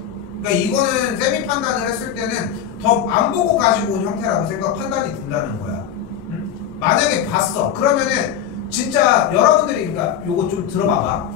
그러니까 이거는 쌤이 판단을 했을 때는 더 안 보고 가지고 온 형태라고 판단이 든다는 거야. 응? 만약에 봤어. 그러면은 진짜 여러분들이 그러니까 요거 좀 들어봐봐.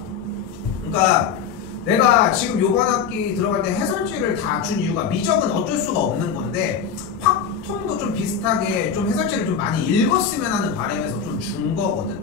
그러니까 내가 지금 요번 학기 들어갈 때 해설지를 다 준 이유가 미적은 어쩔 수가 없는 건데 확통도 좀 비슷하게 좀 해설지를 좀 많이 읽었으면 하는 바람에서 좀 준 거거든.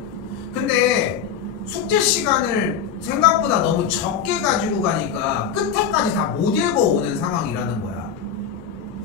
근데 숙제 시간을 생각보다 너무 적게 가지고 가니까 끝에까지 다 못 읽어오는 상황이라는 거야.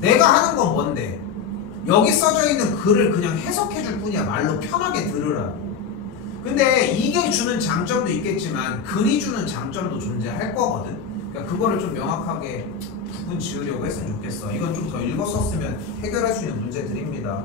내가 하는 건 뭔데? 여기 써져 있는 글을 그냥 해석해 줄 뿐이야. 말로 편하게 들으라고. 근데 이게 주는 장점도 있겠지만 글이 주는 장점도 존재할 거거든. 그러니까 그거를 좀 명확하게 구분 지으려고 했으면 좋겠어. 이건 좀 더 읽었었으면 해결할 수 있는 문제들입니다.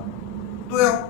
또요?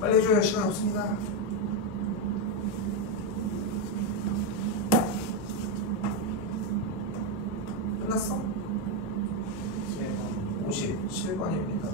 빨리 해줘요. 시간 없습니다. 끝났어? 57번입니다.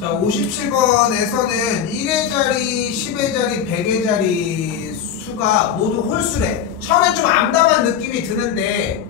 자, 57번에서는 1의 자리, 10의 자리, 100의 자리 수가 모두 홀수래. 처음엔 좀 암담한 느낌이 드는데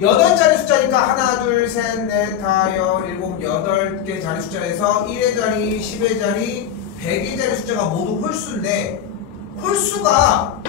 8자리 숫자니까 하나, 둘, 셋, 넷, 다, 열, 일곱, 8개 자리 숫자에서 1의 자리, 10의 자리, 100의 자리 숫자가 모두 홀수인데 홀수가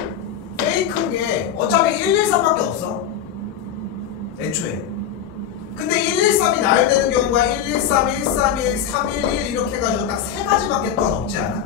페이크인 게 어차피 1, 1, 3밖에 없어. 애초에. 근데 113이 나열되는 경우가 113, 131, 311 이렇게 해가지고 딱 3가지밖에 또한 없지 않아?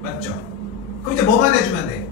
맞죠? 그럼 이제 뭐만 해주면 돼?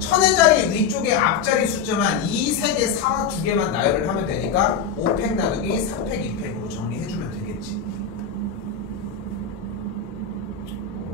천의 자리 위쪽에 앞자리 숫자만 2, 3개, 4, 2개만 나열을 하면 되니까 5팩 나누기 3팩, 2팩으로 정리해주면 되겠지.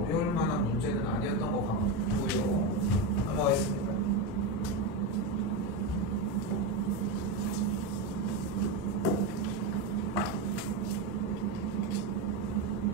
어려울 만한 문제는 아니었던 것 같고요. 넘어가겠습니다.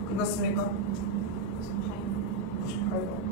끝났습니까? 98번.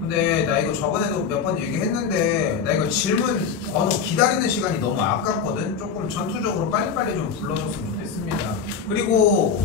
근데 나 이거 저번에도 몇 번 얘기했는데 나 이거 질문 번호 기다리는 시간이 너무 아깝거든. 조금 전투적으로 빨리빨리 좀 불러줬으면 좋겠습니다. 그리고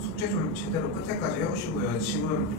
숙제 좀 제대로 끝에까지 해오시고요. 지금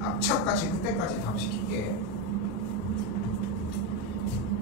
악착같이 끝에까지 답시킬게.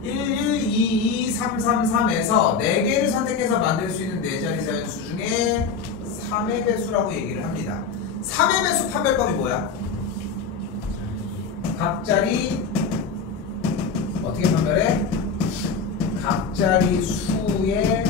1, 1, 2, 2, 3, 3, 3에서 4개를 선택해서 만들 수 있는 4자리 자연수 중에 3의 배수라고 얘기를 합니다. 3의 배수 판별법이 뭐야? 각자리 어떻게 판별해? 각자리 수의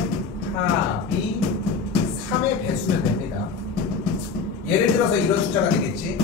합이 3의 배수면 됩니다. 예를 들어서 이런 숫자가 되겠지?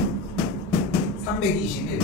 321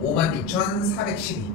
56,412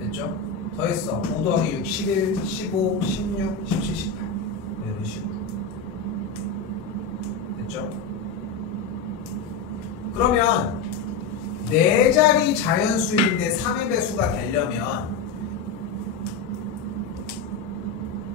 됐죠? 더했어. 5 더하기 6, 11, 15, 16, 17, 18 이런 식으로 됐죠? 그러면 4자리 자연수인데 3의 배수가 되려면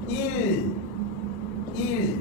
1, 1,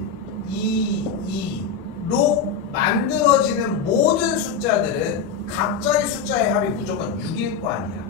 2, 2로 만들어지는 모든 숫자들은 각자리 숫자의 합이 무조건 6일 거 아니야.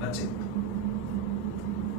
맞지?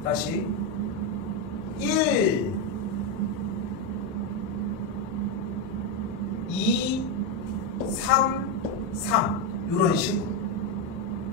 다시 1, 2, 3, 3 이런 식으로.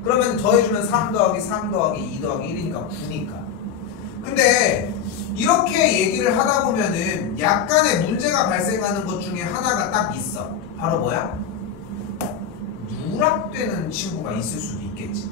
그러면 더해주면 3 더하기 3 더하기 2 더하기 1이니까 9니까. 근데 이렇게 얘기를 하다 보면은 약간의 문제가 발생하는 것 중에 하나가 딱 있어. 바로 뭐야? 누락되는 친구가 있을 수도 있겠지.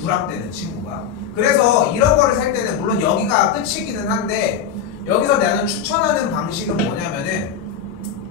누락되는 친구가. 그래서 이런 거를 살 때는 물론 여기가 끝이기는 한데 여기서 나는 추천하는 방식은 뭐냐면은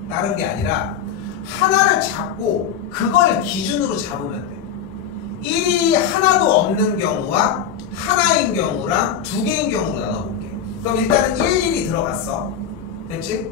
다른 게 아니라 하나를 잡고 그걸 기준으로 잡으면 돼. 1이 하나도 없는 경우와 하나인 경우랑 2개인 경우로 나눠볼게. 그럼 일단은 1, 1이 들어갔어. 됐지?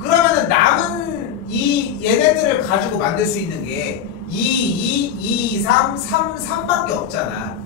그러면은 남은 이 얘네들을 가지고 만들 수 있는 게 2, 2, 2, 3, 3, 3밖에 없잖아.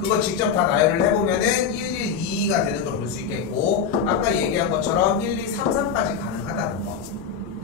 그거 직접 다 나열을 해보면은 1, 1, 2가 되는 걸 볼 수 있겠고 아까 얘기한 것처럼 1, 2, 3, 3까지 가능하다는 거.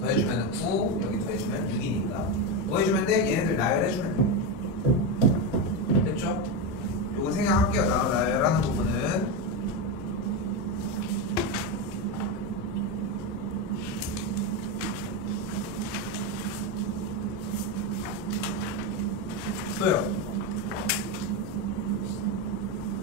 더해주면 9, 여기 더해주면 6이니까 더해주면 돼. 얘네들 나열해주면 돼. 됐죠? 요거 생략할게요. 나열하는 부분은. 또요.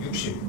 60.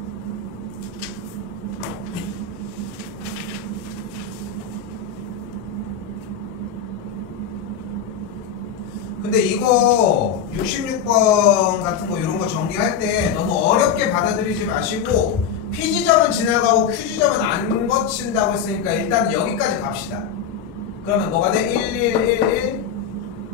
근데 이거 66번 같은 거 이런 거 정리할 때 너무 어렵게 받아들이지 마시고 P지점은 지나가고 Q지점은 안 거친다고 했으니까 일단 여기까지 갑시다. 그러면 뭐가 돼? 1, 1, 1, 1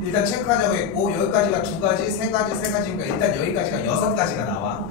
일단 체크하자고 했고 여기까지가 2가지, 3가지, 3가지니까 일단 여기까지가 6가지가 나와.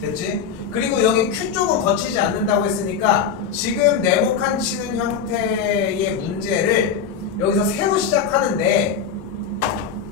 됐지? 그리고 여기 Q 쪽은 거치지 않는다고 했으니까 지금 네모칸 치는 형태의 문제를 여기서 새로 시작하는데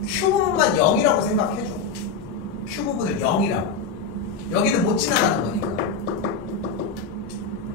Q 부분만 0이라고 생각해줘. Q 부분을 0이라고. 여기는 못 지나가는 거니까.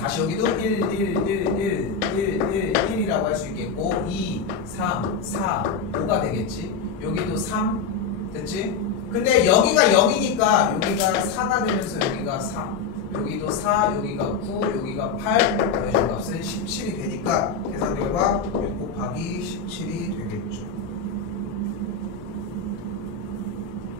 다시 여기도 1, 1, 1, 1, 1, 1, 1이라고 할 수 있겠고 2, 3, 4, 5가 되겠지. 여기도 3 됐지? 근데 여기가 0이니까 여기가 4가 되면서 여기가 4 여기도 4, 여기가 9, 여기가 8 더해준 값은 17이 되니까 계산 결과 6 곱하기 17이 되겠죠.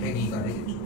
102가 되겠죠.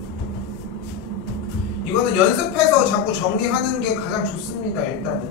이거는 연습해서 자꾸 정리하는 게 가장 좋습니다. 일단은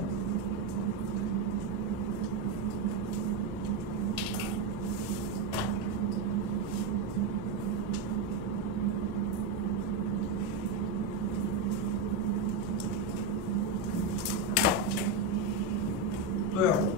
또요.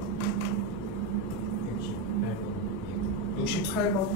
68번.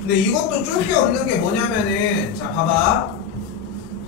근데 이것도 쫄 게 없는 게 뭐냐면은 자 봐봐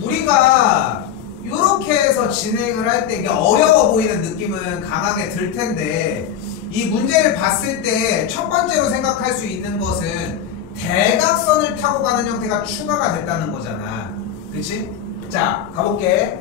우리가 이렇게 해서 진행을 할 때 이게 어려워 보이는 느낌은 강하게 들 텐데 이 문제를 봤을 때 첫 번째로 생각할 수 있는 것은 대각선을 타고 가는 형태가 추가가 됐다는 거잖아. 그치? 자 가볼게.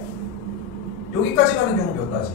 여기까지 가는 경우 몇 가지?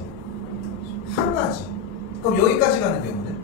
한 가지. 그럼 여기까지 가는 경우는?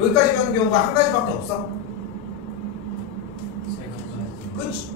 여기까지 가는 경우가 한 가지밖에 없어? 그치?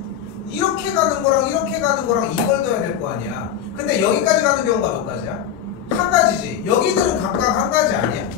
이렇게 가는 거랑 이렇게 가는 거랑 이걸 넣어야 될 거 아니야. 근데 여기까지 가는 경우가 몇 가지야? 한 가지지. 여기들은 각각 한 가지 아니야?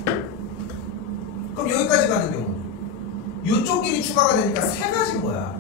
그럼 여기까지 가는 경우는? 이쪽 길이 추가가 되니까 세 가지인 거야.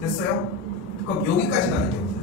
됐어요? 그럼 여기까지 가는 경우는?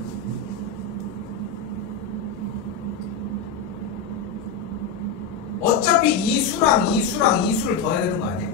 어차피 이 수랑 이 수랑 이 수를 더해야 되는 거 아니야?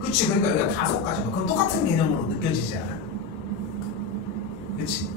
그치. 그러니까 여기가 5가지만. 그럼 똑같은 개념으로 느껴지지 않아? 그치.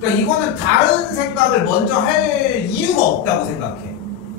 그러니까 이거는 다른 생각을 먼저 할 이유가 없다고 생각해.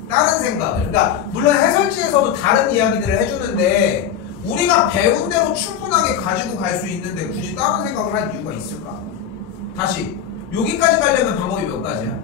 다른 생각을. 그러니까 물론 해설지에서도 다른 이야기들을 해주는데 우리가 배운 대로 충분하게 가지고 갈 수 있는데 굳이 다른 생각을 할 이유가 있을까? 다시 여기까지 가려면 방법이 몇 가지야?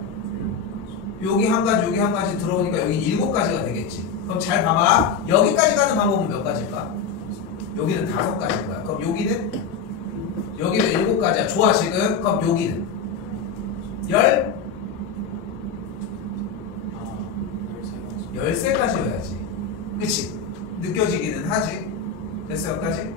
여기 한 가지 여기 한 가지 들어오니까 여기 7가지가 되겠지. 그럼 잘 봐봐. 여기까지 가는 방법은 몇 가지일까? 여기는 5가지인 거야. 그럼 여기는 7가지야. 좋아 지금. 그럼 여기는 13가지여야지. 그치? 느껴지기는 하지. 됐어 여기까지?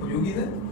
그럼 여기는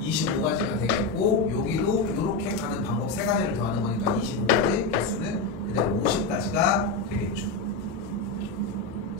25가지가 되겠고 여기도 이렇게 가는 방법 3가지를 더하는 거니까 25가지 개수는 그대로 50가지가 되겠죠.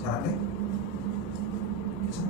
잘 안 돼? 괜찮아?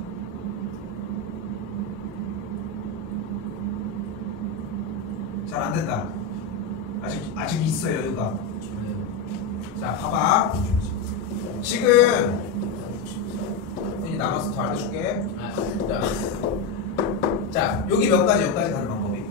잘 안 된다. 아직 있어 여유가. 자 봐봐. 지금 이제 남아서 더 알려줄게. 자 여기 몇 가지 여기까지 가는 방법이?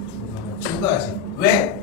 2가지. 왜?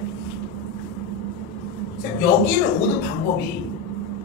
여기를 오는 방법이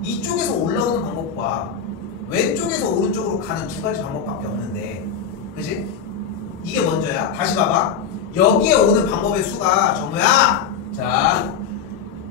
이쪽에서 올라오는 방법과 왼쪽에서 오른쪽으로 가는 2가지 방법밖에 없는데 그치? 이게 먼저야. 다시 봐봐. 여기에 오는 방법의 수가 정우야. 자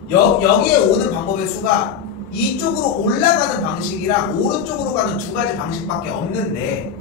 여기에 오는 방법의 수가 이쪽으로 올라가는 방식이랑 오른쪽으로 가는 2가지 방식밖에 없는데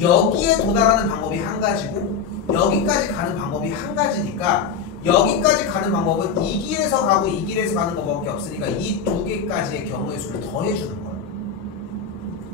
여기에 도달하는 방법이 한 가지고 여기까지 가는 방법이 한 가지니까 여기까지 가는 방법은 이 길에서 가고 이 길에서 가는 것밖에 없으니까 이 2개까지의 경우의 수를 더해주는 거야.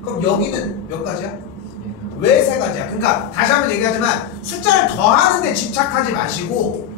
그럼 여기는 몇 가지야? 왜 3가지야? 그러니까 다시 한번 얘기하지만 숫자를 더하는 데 집착하지 마시고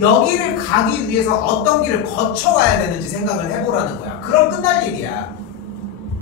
여기를 가기 위해서 어떤 길을 거쳐와야 되는지 생각을 해보라는 거야. 그럼 끝날 일이야.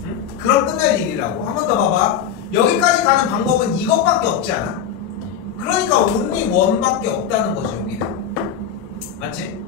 응? 그럼 끝날 일이라고. 한 번 더 봐봐. 여기까지 가는 방법은 이것밖에 없지 않아? 그러니까 only one밖에 없다는 거지 여기는. 맞지?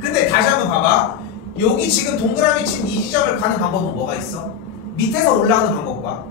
근데 다시 한번 봐봐. 여기 지금 동그라미 친 이 지점을 가는 방법은 뭐가 있어? 밑에서 올라가는 방법과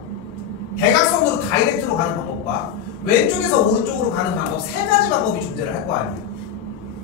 대각선으로 다이렉트로 가는 방법과 왼쪽에서 오른쪽으로 가는 방법 세 가지 방법이 존재를 할 거 아니야.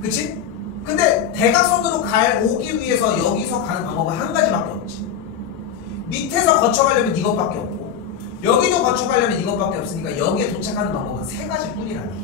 그치? 근데 대각선으로 오기 위해서 여기서 가는 방법은 한 가지밖에 없지. 밑에서 거쳐가려면 이것밖에 없고 여기도 거쳐가려면 이것밖에 없으니까 여기에 도착하는 방법은 세 가지 뿐이라는 거야.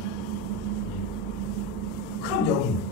그럼 여기는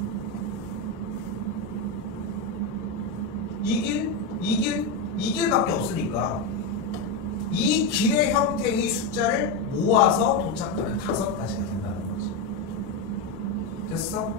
이 길밖에 없으니까 이 길의 형태의 숫자를 모아서 도착하면 5가지가 된다는 거지. 됐어?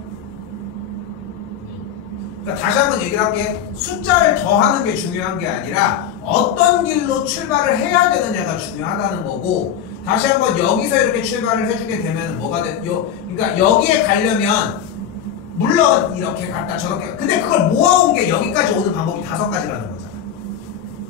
그러니까 다시 한번 얘기를 할게. 숫자를 더하는 게 중요한 게 아니라 어떤 길로 출발을 해야 되느냐가 중요하다는 거고, 다시 한번 여기서 이렇게 출발을 해주게 되면 뭐가 돼? 그러니까 여기에 가려면 물론 이렇게 갔다 저렇게, 근데 그걸 모아온 게 여기까지 오는 방법이 5가지라는 거잖아.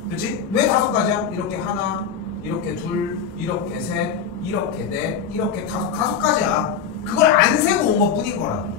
그치? 왜 5가지야? 이렇게 하나, 이렇게 둘, 이렇게 셋, 이렇게 넷, 이렇게 5가지야. 그걸 안 세고 온 것 뿐인 거라고.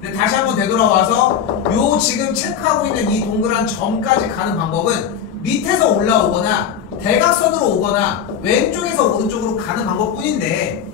근데 다시 한번 되돌아와서 요 지금 체크하고 있는 이 동그란 점까지 가는 방법은 밑에서 올라오거나 대각선으로 오거나 왼쪽에서 오른쪽으로 가는 방법뿐인데,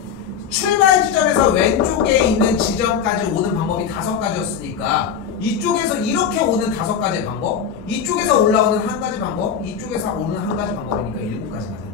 출발 지점에서 왼쪽에 있는 지점까지 오는 방법이 5가지였으니까 이쪽에서 이렇게 오는 5가지의 방법, 이쪽에서 올라오는 한 가지 방법, 이쪽에서 오는 한 가지 방법이니까 7가지가 된다.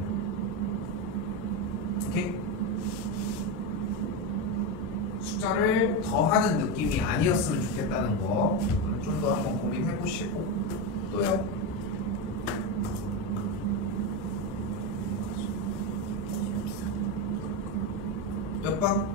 오케이? 숫자를 더하는 느낌이 아니었으면 좋겠다는 거 좀 더 한번 고민해 보시고. 또요? 몇 번?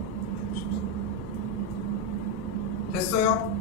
됐어요?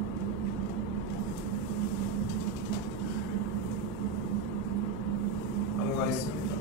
넘어가겠습니다.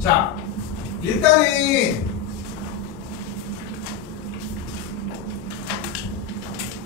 자, 일단은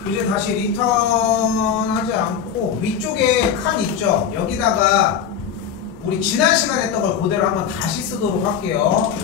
이제 다시 리턴하지 않고 위쪽에 칸 있죠? 여기다가 우리 지난 시간에 했던 걸 그대로 한번 다시 쓰도록 할게요.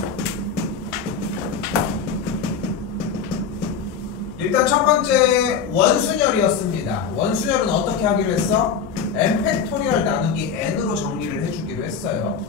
일단 첫 번째 원순열이었습니다. 원순열은 어떻게 하기로 했어? n 팩토리얼 나누기 n으로 정리를 해주기로 했어요.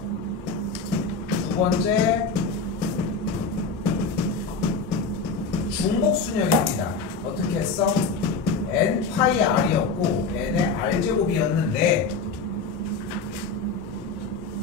두 번째 중복순열입니다. 어떻게 했어? n 파이 r이었고 n의 r제곱이었는데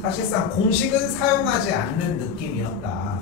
사실상 공식은 사용하지 않는 느낌이었다.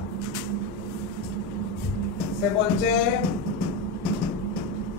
세 번째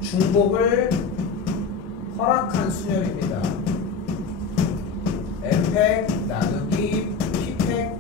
중복을 허락한 순열입니다. n팩 나누기 p팩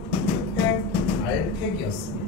q팩 r팩이었습니다.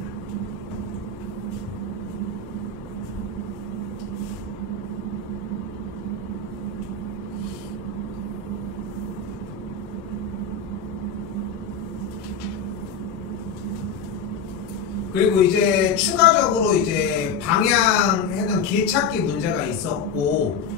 그리고 이제 추가적으로 이제 방향에는 길찾기 문제가 있었고,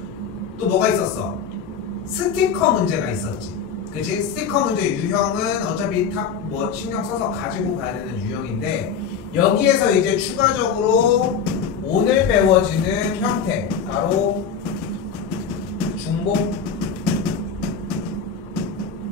또 뭐가 있었어? 스티커 문제가 있었지. 그치? 스티커 문제 유형은 어차피 뭐 신경 써서 가지고 가야 되는 유형인데, 여기에서 이제 추가적으로 오늘 배워지는 형태, 바로 중복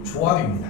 조합입니다.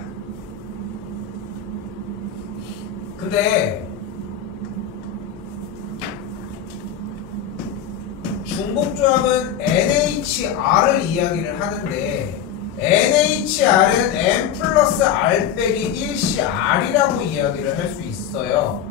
근데 중복조합은 NHR을 이야기를 하는데, NHR은 N 플러스 R 빼기 1CR이라고 이야기를 할 수 있어요.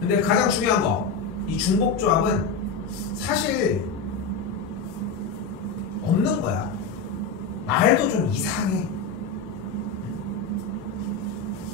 근데 가장 중요한 거, 이 중복조합은 사실 없는 거야. 말도 좀 이상해.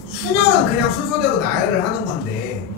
순열은 그냥 순서대로 나열을 하는 건데,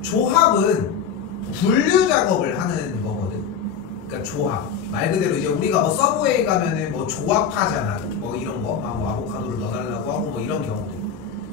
조합은 분류 작업을 하는 거거든. 그러니까 조합. 말 그대로 이제 우리가 뭐 서브웨이 가면은 뭐 조합하잖아. 뭐 이런 거. 막 뭐 아보카도를 넣어달라고 하고 뭐 이런 경우들.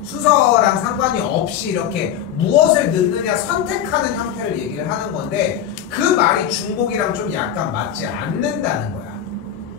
순서랑 상관이 없이 이렇게 무엇을 넣느냐 선택하는 형태를 얘기를 하는 건데, 그 말이 중복이랑 좀 약간 맞지 않는다는 거야.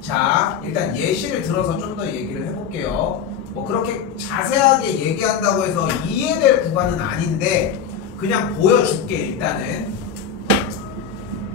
자, 일단 예시를 들어서 좀 더 얘기를 해볼게요. 뭐 그렇게 자세하게 얘기한다고 해서 이해될 구간은 아닌데 그냥 보여줄게. 일단은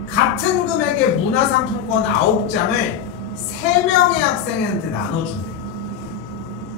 같은 금액의 문화상품권 9장을 3명의 학생한테 나눠준대.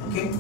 오케이?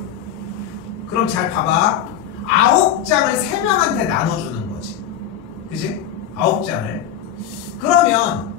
그럼 잘 봐봐. 9장을 3명한테 나눠주는 거지. 그치? 9장을. 그러면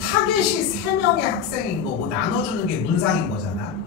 타겟이 3명의 학생인 거고 나눠주는 게 문상인 거잖아.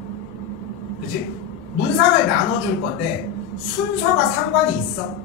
그치? 문상을 나눠줄 건데 순서가 상관이 있어?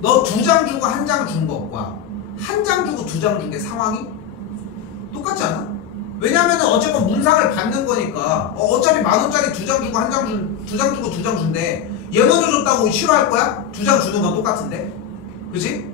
너 2장 주고 1장 준 것과 1장 주고 2장 준 게 상황이 똑같지 않아? 왜냐면은 어쨌건 문상을 받는 거니까 어차피 10,000원짜리 2장 주고 2장 주고 2장 준대. 얘 먼저 줬다고 싫어할 거야? 2장 주는 건 똑같은데? 그치?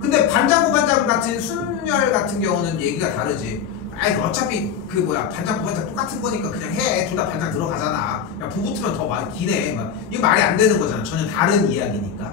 근데 반장부 반장 같은 순열 같은 경우는 얘기가 다르지. 아이 어차피 반장부 반장 똑같은 거니까 그냥 해. 둘 다 반장 들어가잖아. 야 부 붙으면 더 많이 기네. 이거 말이 안 되는 거잖아. 전혀 다른 이야기니까.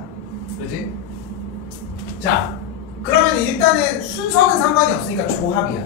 그치? 자, 그러면 일단은 순서는 상관이 없으니까 조합이야.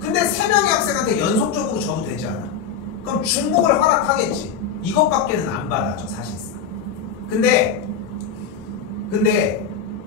근데 3명의 학생한테 연속적으로 줘도 되지 않아? 그럼 중복을 허락하겠지. 이것밖에는 안 받아줘 사실상. 근데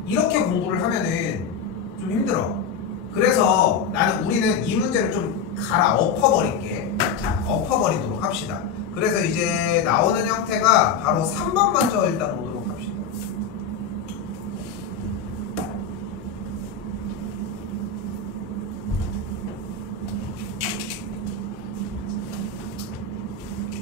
이렇게 공부를 하면은 좀 힘들어. 그래서 우리는 이 문제를 좀 갈아 엎어버릴게. 자, 엎어버리도록 합시다. 그래서 이제 나오는 형태가 바로 3번 먼저 일단 보도록 합시다.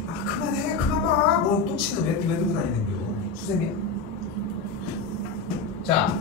아 그만해 그만 봐. 뭐 또 치는 왜 들고 다니는 겨? 수세미야? 자,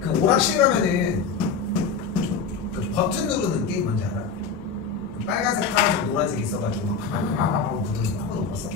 그 오락실 가면은 그 버튼 누르는 게임 뭔지 알아? 그 빨간색, 파란색, 노란색 있어가지고 막 파파파파파파 누르는 거 한 번도 못 봤어?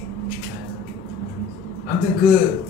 아무튼 그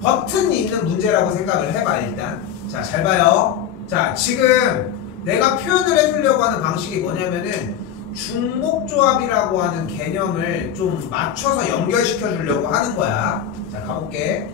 버튼이 있는 문제라고 생각을 해봐 일단. 자, 잘 봐요. 자, 지금 내가 표현을 해주려고 하는 방식이 뭐냐면은 중복조합이라고 하는 개념을 좀 맞춰서 연결시켜 주려고 하는 거야. 자, 가볼게.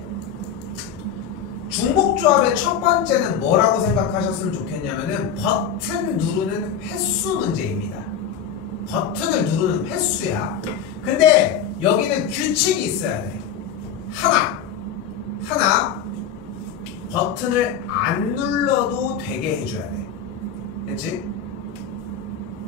중복조합의 첫 번째는 뭐라고 생각하셨으면 좋겠냐면은 버튼 누르는 횟수 문제입니다. 버튼을 누르는 횟수야. 근데 여기는 규칙이 있어야 돼. 하나 버튼을 안 눌러도 되게 해줘야 돼. 됐지?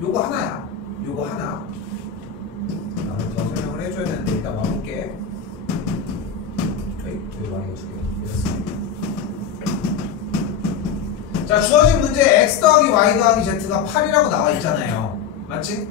요거 하나야. 요거 하나. 나는 더 설명을 해줘야 되는데 일단 와볼게. 여기 와이가 2개 이렇습니다. 자, 주어진 문제 x 더하기 y 더하기 z가 8이라고 나와 있잖아요. 맞지?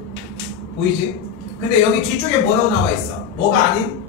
보이지? 근데 여기 뒤쪽에 뭐라고 나와 있어? 뭐가 아닌?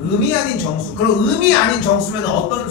음이 아닌 정수. 그럼 음이 아닌 정수면 어떤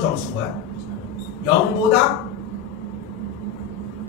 정수인 거야? 0보다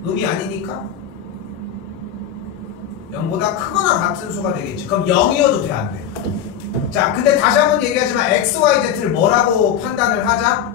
음이 아니니까 0보다 크거나 같은 수가 되겠지. 그럼 0이어도 돼, 안 돼? 자, 근데 다시 한번 얘기하지만 x, y, z를 뭐라고 판단을 하자?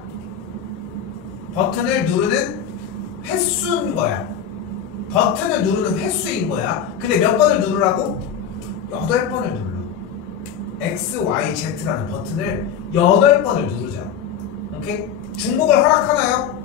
버튼을 누르는 횟수인 거야. 버튼을 누르는 횟수인 거야. 근데 몇 번을 누르라고? 8번을 눌러. X, Y, Z라는 버튼을 8번을 누르자. 오케이? 중복을 허락하나요?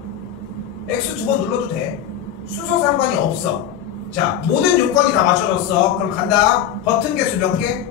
X 2번 눌러도 돼. 순서 상관이 없어. 자, 모든 요건이 다 맞춰졌어. 그럼 간다. 버튼 개수 몇 개?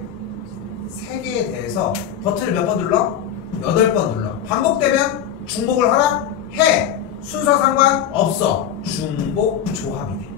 3개에 대해서 버튼을 몇 번 눌러? 8번 눌러. 반복되면 중복을 허락해. 순서 상관없어. 중복 조합이 돼.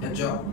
됐죠?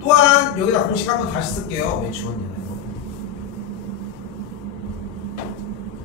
또한 여기다 공식 한번 다시 쓸게요. 왜 지웠냐 이거.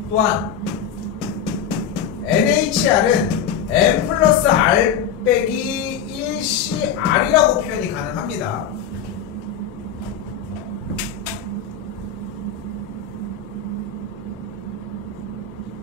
또한 NHR은 M 플러스 R 빼기 1CR이라고 표현이 가능합니다.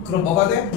그럼 뭐가 돼?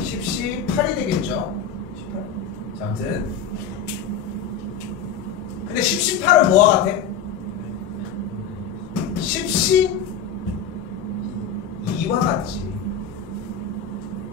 10C8이 되겠죠? 18? 자, 아무튼 근데 10C8은 뭐와 같아? 10C2와 같지.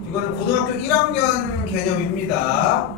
이거는 고등학교 1학년 개념입니다.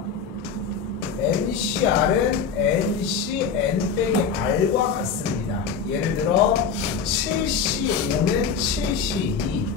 NCR은 NC N 빼기 R과 같습니다. 예를 들어 7C5는 7C2,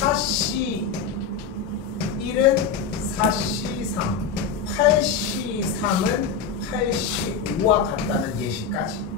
4C1은 4C3, 8C3은 8C5와 같다는 예시까지.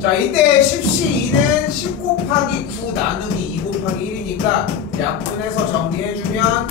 자, 이때 10C2는 10 곱하기 9 나누기 2 곱하기 1이니까 약분해서 정리해주면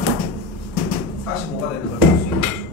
45가 되는 걸 볼 수 있겠죠.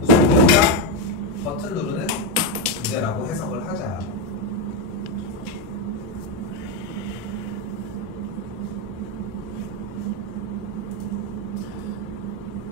무슨 문제야? 버튼 누르는 문제라고 해석을 하자.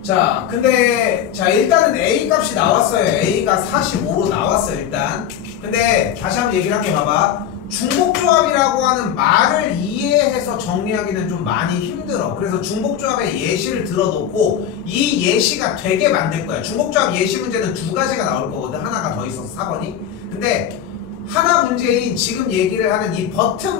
자, 근데 자 일단은 A 값이 나왔어요. A가 45로 나왔어요 일단. 근데 다시 한번 얘기를 할게. 봐봐. 중복조합이라고 하는 말을 이해해서 정리하기는 좀 많이 힘들어. 그래서 중복조합의 예시를 들어놓고 이 예시가 되게 만들 거야. 중복조합 예시 문제는 두 가지가 나올 거거든. 하나가 더 있어서 4번이. 근데 하나 문제인 지금 얘기를 하는 이 버튼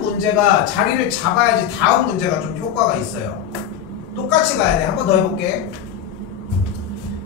문제가 자리를 잡아야지 다음 문제가 좀 효과가 있어요. 똑같이 가야 돼. 한 번 더 해볼게.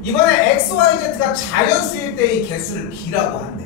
이번에 XYZ가 자연수일 때의 개수를 B라고 한대.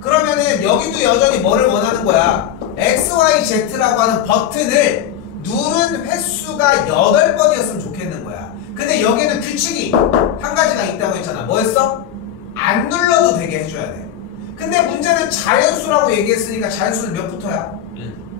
그러면은 여기도 여전히 뭐를 원하는 거야? XYZ라고 하는 버튼을 누른 횟수가 8번이었으면 좋겠는 거야. 근데 여기는 규칙이 한 가지가 있다고 했잖아. 뭐였어? 안 눌러도 되게 해줘야 돼. 근데 문제는 자연수라고 얘기했으니까 자연수는 몇부터야?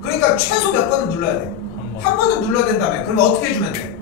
그러니까 최소 몇 번은 눌러야 돼? 한 번은 눌러야 된다며. 그러면 어떻게 해주면 돼?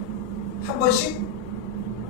한 번씩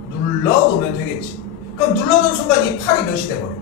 눌러놓으면 되겠지. 그럼 눌러놓은 순간 이 8이 몇이 돼버려?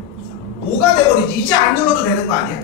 5가 돼버리지. 이제 안 눌러도 되는 거 아니야?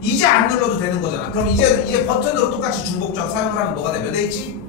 이제 안 눌러도 되는 거잖아. 그럼 이제 버튼으로 똑같이 중복조합 사용을 하면 뭐가 돼? 몇 대 있지?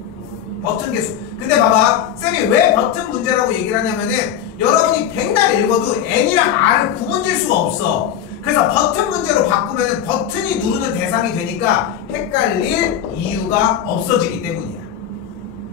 버튼 개수. 근데 봐봐. 쌤이 왜 버튼 문제라고 얘기를 하냐면은 여러분이 백날 읽어도 N이랑 R을 구분질 수가 없어. 그래서 버튼 문제로 바꾸면은 버튼이 누르는 대상이 되니까 헷갈릴 이유가 없어지기 때문이야.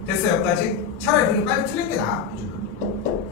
됐어 여기까지? 차라리 그렇게 빨리 틀린 게 나아.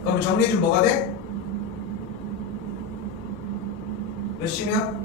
그럼 정리해주면 뭐가 돼? 몇 C면?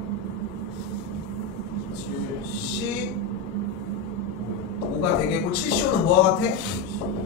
C 5가 되겠고 7C5는 뭐와 같아?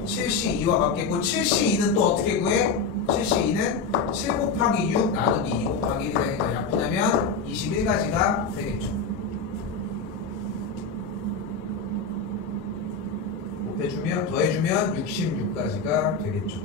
7C2와 같겠고 7C2는 또 어떻게 구해? 7C2는 7 곱하기 6 나누기 2 곱하기 1이 되니까 약분하면 21가지가 되겠죠. 곱해주면 더해주면 66가지가 되겠죠.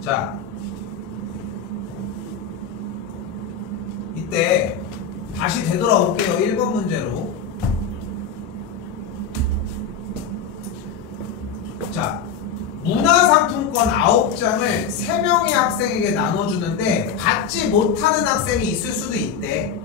자, 이때 다시 되돌아올게요. 1번 문제로. 자, 문화상품권 9장을 3명의 학생에게 나눠주는데 받지 못하는 학생이 있을 수도 있대.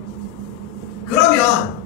그러면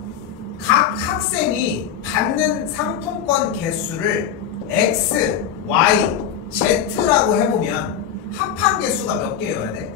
각 학생이 받는 상품권 개수를 X, Y, Z라고 해보면 합한 개수가 몇 개여야 돼?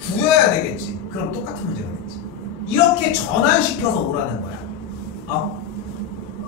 9여야 되겠지. 그럼 똑같은 문제가 되겠지. 이렇게 전환시켜서 오라는 거야.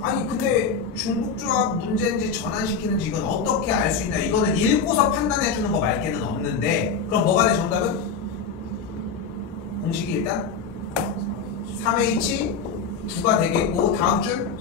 아니 근데 중복조합 문제인지 전환시키는지 이건 어떻게 알 수 있나? 이거는 읽고서 판단해주는 거 말게는 없는데 그럼 뭐가 돼 정답은? 공식이 일단 3H 9가 되겠고 다음 줄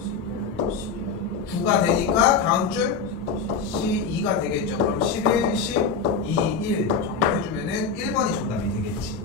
9가 되니까 다음 줄 C2가 되겠죠. 그럼 11, 10, 2, 1 정리해주면은 1번이 정답이 되겠지.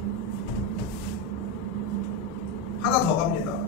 하나 더 갑니다.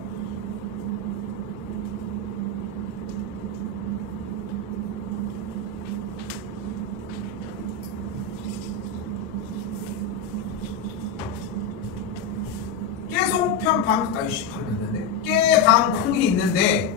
깨송편 깨방콩이 있는데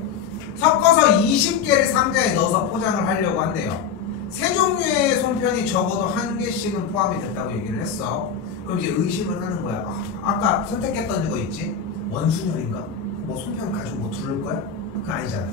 섞어서 20개를 상자에 넣어서 포장을 하려고 한대요. 세 종류의 송편이 적어도 한 개씩은 포함이 됐다고 얘기를 했어. 그럼 이제 의심을 하는 거야. 아까 선택했던 거 있지? 원순열인가? 뭐 송편 가지고 뭐 두를 거야? 그거 아니잖아.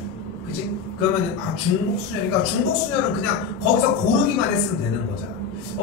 그치? 그러면은 중복순열이니까 중복순열은 그냥 거기서 고르기만 했으면 되는 거잖아.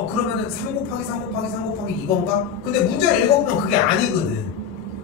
그러면은 3 곱하기 3 곱하기 3 곱하기 이건가? 근데 문제를 읽어보면 그게 아니거든.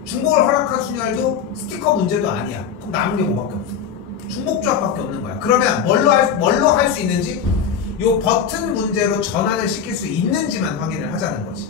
중복을 허락한 순열도 스티커 문제도 아니야. 그럼 남은 게 뭐밖에 없어? 중복조합밖에 없는 거야. 그러면 뭘로 할 수 있는지 요 버튼 문제로 전환을 시킬 수 있는지만 확인을 하자는 거지.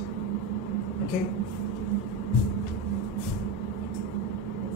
오케이?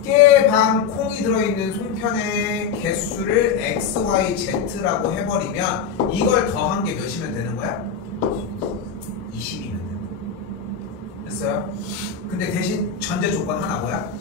깨, 방, 콩이 들어있는 송편의 개수를 x, y, z라고 해버리면 이걸 더한 게 몇이면 되는 거야? 20이면 되는 거야. 됐어요? 근데 대신 전제 조건 하나 뭐야?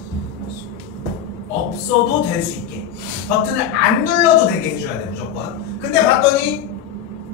없어도 될 수 있게 버튼을 안 눌러도 되게 해줘야 돼 무조건. 근데 봤더니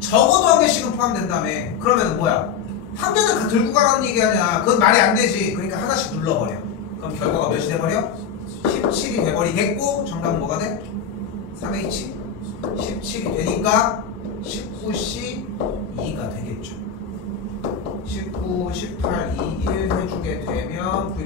적어도 한 개씩은 포함된다며. 그러면 뭐야? 한 개는 들고 가라는 얘기 아니야. 그건 말이 안 되지. 그러니까 하나씩 눌러버려. 그럼 결과가 몇이 돼버려? 17이 돼버리겠고 정답은 뭐가 돼? 3H 17이 되니까 19C 2가 되겠죠. 19, 18, 2, 1 해주게 되면 9,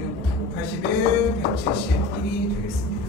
9, 81, 171이 되겠습니다.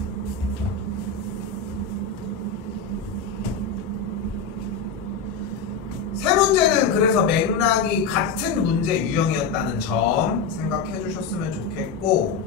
세 문제는 그래서 맥락이 같은 문제 유형이었다는 점 생각해 주셨으면 좋겠고,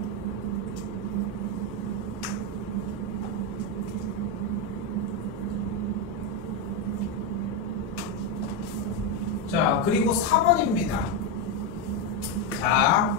자 그리고 4번입니다. 자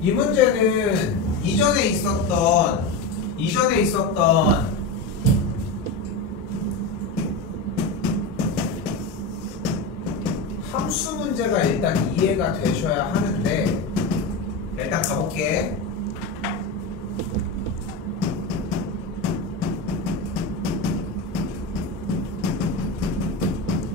이 문제는 이전에 있었던 함수 문제가 일단 이해가 되셔야 하는데 일단 가볼게.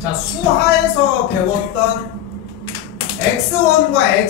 자 수하에서 배웠던 x1과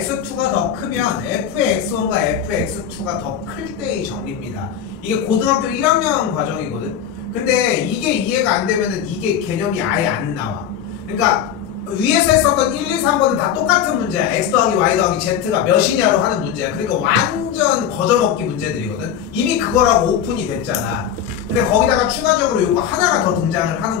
x2가 더 크면 f의 x1과 f의 x2가 더 클 때의 정리입니다. 이게 고등학교 1학년 과정이거든. 근데 이게 이해가 안 되면은 이게 개념이 아예 안 나와. 그러니까 위에서 했었던 1, 2, 3번은 다 똑같은 문제야. x 더하기 y 더하기 z가 몇이냐로 하는 문제야. 그러니까 완전 거저먹기 문제들이거든. 이미 그거라고 오픈이 됐잖아. 근데 거기다가 추가적으로 요거 하나가 더 등장을 하는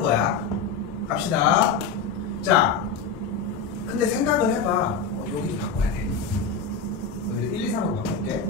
거야. 갑시다. 자 근데 생각을 해봐. 여기도 바꿔야 돼. 여기 1, 2, 3으로 바꿀게.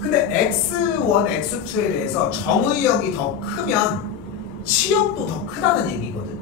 근데 x1, x2에 대해서 정의역이 더 크면 치역도 더 크다는 얘기거든.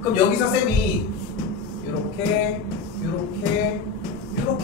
그럼 여기서 쌤이 요렇게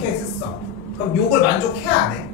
했었어. 그럼 요걸 만족해 안 해?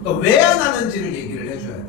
그러니까 왜 안 하는지를 얘기를 해줘야 돼.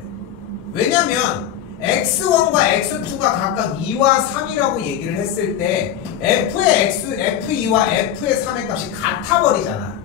왜냐면 x1과 x2가 각각 2와 3이라고 얘기를 했을 때 f의 f2와 f의 3의 값이 같아버리잖아.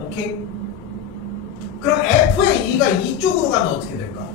오케이? 그럼 f의 2가 이쪽으로 가면 어떻게 될까?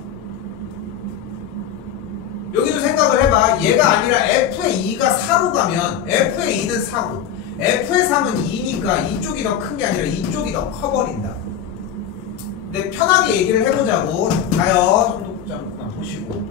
여기도 생각을 해봐. 얘가 아니라 f의 2가 4로 가면 f의 2는 4고 f의 3은 2니까 이쪽이 더 큰 게 아니라 이쪽이 더 커버린다. 근데 편하게 얘기를 해보자고. 가요. 손톱장만 보시고.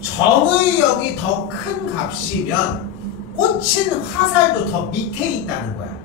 정의역이 더 큰 값이면 꽂힌 화살도 더 밑에 있다는 거야.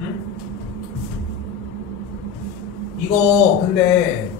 응? 이거 근데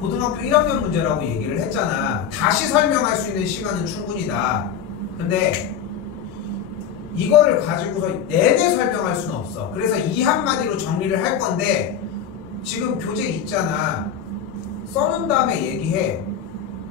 고등학교 1학년 문제라고 얘기를 했잖아. 다시 설명할 수 있는 시간은 충분히다. 근데 이거를 가지고서 내내 설명할 수는 없어. 그래서 이 한마디로 정리를 할 건데 지금 교재 있잖아. 써놓은 다음에 얘기해.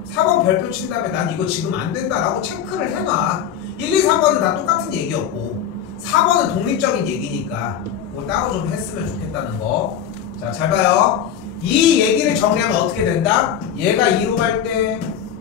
4번 별표 친 다음에 난 이거 지금 안 된다라고 체크를 해놔. 1, 2, 3번은 다 똑같은 얘기였고 4번은 독립적인 얘기니까 그걸 따로 좀 했으면 좋겠다는 거. 자, 잘 봐요. 이 얘기를 정리하면 어떻게 된다? 얘가 2로 갈 때,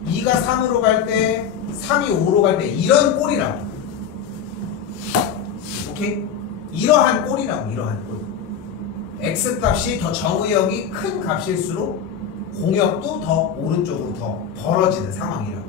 2가 3으로 갈 때, 3이 5로 갈 때 이런 꼴이라고. 오케이? 이러한 꼴이라고. 이러한 꼴. x값이 더 정의역이 큰 값일수록 공역도 더 오른쪽으로 더 벌어지는 상황이라고.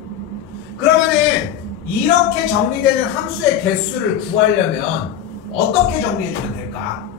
그러면은 이렇게 정리되는 함수의 개수를 구하려면 어떻게 정리해주면 될까?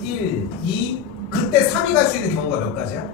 1, 2, 그때 3이 갈 수 있는 경우가 몇 가지야?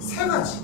3가지.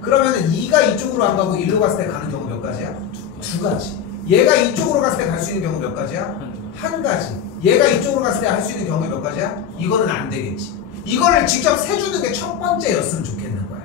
그러면은 2가 이쪽으로 안 가고 1로 갔을 때 가는 경우 몇 가지야? 2가지. 얘가 이쪽으로 갔을 때 갈 수 있는 경우 몇 가지야? 1가지. 얘가 이쪽으로 갔을 때 할 수 있는 경우 몇 가지야? 이거는 안 되겠지. 이거를 직접 세주는 게 첫 번째였으면 좋겠는 거야.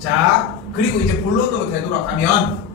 자, 그리고 이제 본론으로 되돌아가면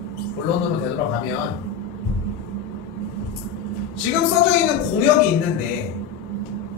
지금 써져 있는 공역이 있는데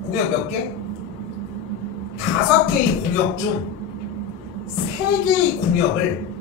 공역 몇 개? 5개의 공역 중 3개의 공역을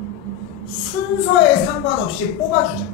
순서에 상관없이 뽑아주자.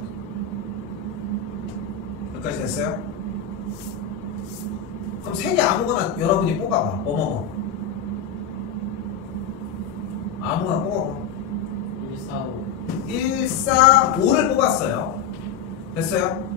여기까지 됐어요? 그럼 3개 아무거나 여러분이 뽑아봐. 뭐뭐뭐 아무거나 뽑아봐. 1, 4, 5. 1, 4, 5를 뽑았어요. 됐어요?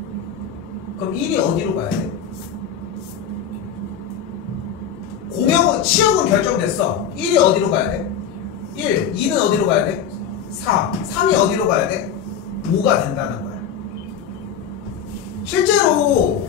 그럼 1이 어디로 가야 돼? 공역은, 치역은 결정됐어. 1이 어디로 가야 돼? 1, 2는 어디로 가야 돼? 4, 3이 어디로 가야 돼? 5가 된다는 거야. 실제로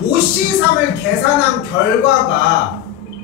5C3을 계산한 결과가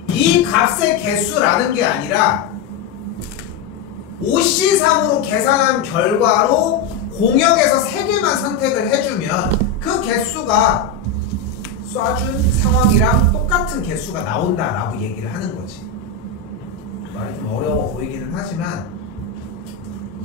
이 값의 개수라는 게 아니라 5C3으로 계산한 결과로 공역에서 3개만 선택을 해주면 그 개수가 쏴준 상황이랑 똑같은 개수가 나온다라고 얘기를 하는 거지. 말이 좀 어려워 보이기는 하지만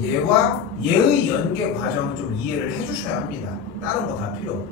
얘와 얘의 연계 과정을 좀 이해를 해주셔야 합니다. 다른 거 다 필요 없고.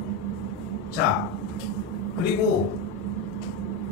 자, 그리고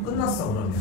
끝났어. 그러면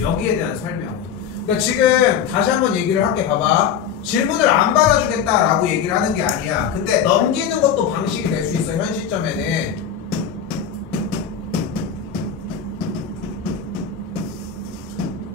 여기에 대한 설명. 그러니까 지금 다시 한번 얘기를 할게. 봐봐. 질문을 안 받아주겠다라고 얘기를 하는 게 아니야. 근데 넘기는 것도 방식이 될 수 있어. 현 시점에는.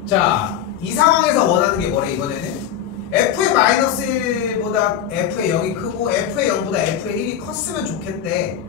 자, 이 상황에서 원하는 게 뭐래 이번에는? f의 마이너스 1보다 f의 0이 크고 f의 0보다 f의 1이 컸으면 좋겠대.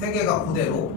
세 개가 그대로.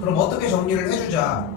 그럼 어떻게 정리를 해주자.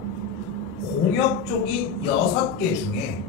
공역 쪽이 6개 중에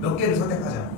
몇 개를 선택하자?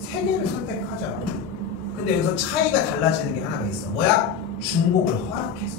3개를 선택하자. 근데 여기서 차이가 달라지는 게 하나가 있어. 뭐야? 중복을 허락해서.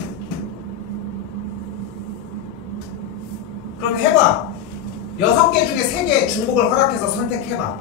그럼 해봐. 6개 중에 3개 중복을 허락해서 선택해봐.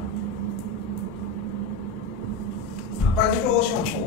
빨리 해줘. 시험 줘.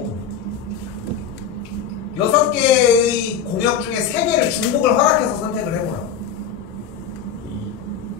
6개의 공역 중에 3개를 중복을 허락해서 선택을 해보라.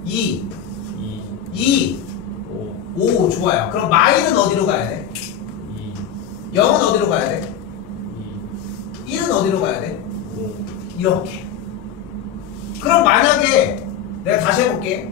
2 5 좋아요. 그럼 마일은 어디로 가야 돼? 0은 어디로 가야 돼? 1은 어디로 가야 돼? 이렇게. 그럼 만약에 내가 다시 해볼게.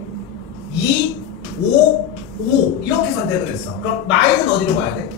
2, 5, 5 이렇게 선택을 했어. 그럼 마일은 어디로 가야 돼?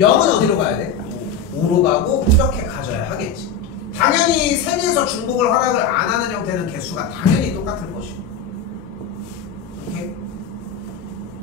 0은 어디로 가야 돼? 5로 가고 이렇게 가져야 하겠지. 당연히 3개에서 중복을 허락을 안 하는 형태는 개수가 당연히 똑같을 것이고. 오케이?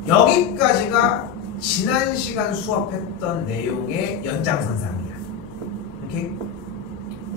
여기까지가 지난 시간 수업했던 내용의 연장선상이야. 오케이?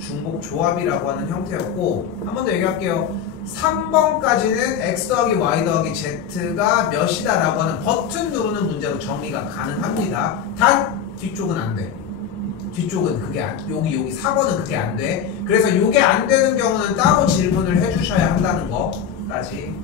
중복 조합이라고 하는 형태였고, 한 번 더 얘기할게요. 3번까지는 x 더하기 y 더하기 z가 몇이다 라고 하는 버튼 누르는 문제로 정리가 가능합니다. 단 뒤쪽은 안 돼. 뒤쪽은 그게 여기 4번은 그게 안 돼. 그래서 이게 안 되는 경우는 따로 질문을 해주셔야 한다는 거까지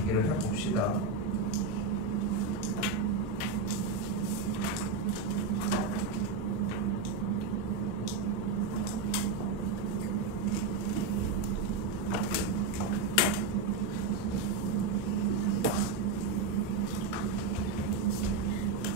얘기를 해봅시다.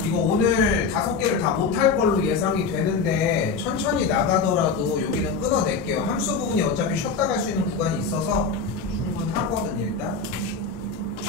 이거 오늘 5개를 다 못할 걸로 예상이 되는데 천천히 나가더라도 여기는 끊어낼게요. 함수 부분이 어차피 쉬었다 갈 수 있는 구간이 있어서 충분하거든 일단.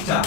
자,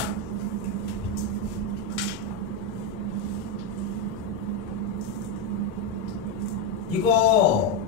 이거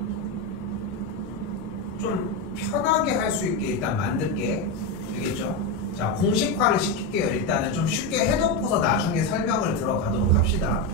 좀 편하게 할 수 있게 일단 만들게. 알겠죠? 자, 공식화를 시킬게요. 일단은 좀 쉽게 해놓고서 나중에 설명을 들어가도록 합시다.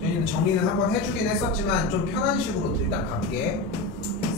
저희는 정리는 한번 해주긴 했었지만 좀 편한 식으로 일단 갈게.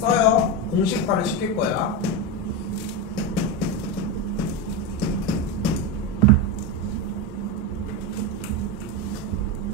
써요. 공식화를 시킬 거야.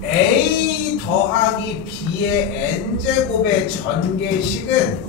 A 더하기 B의 N제곱의 전개식은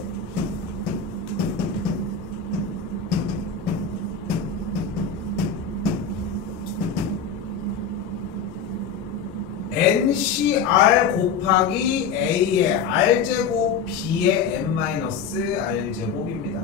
NCR 곱하기 A의 R제곱 B의 N-R제곱입니다.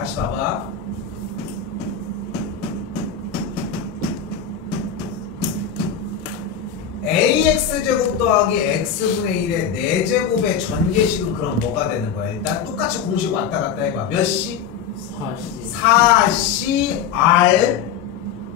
다시 봐봐. AX제곱 더하기 X분의 1의 4제곱의 전개식은 그럼 뭐가 되는 거야? 일단 똑같이 공식 왔다 갔다 해봐. 몇 시? 4CR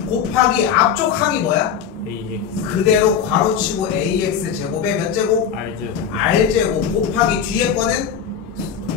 곱하기 앞쪽 항이 뭐야? AX 그대로 괄호치고 AX제곱에 몇 제곱? R제곱 R제곱 곱하기 뒤에 거는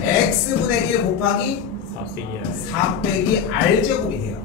X분의 1 곱하기 4 빼기 R제곱이 돼요.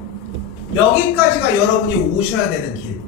여기까지가 여러분이 오셔야 되는 길.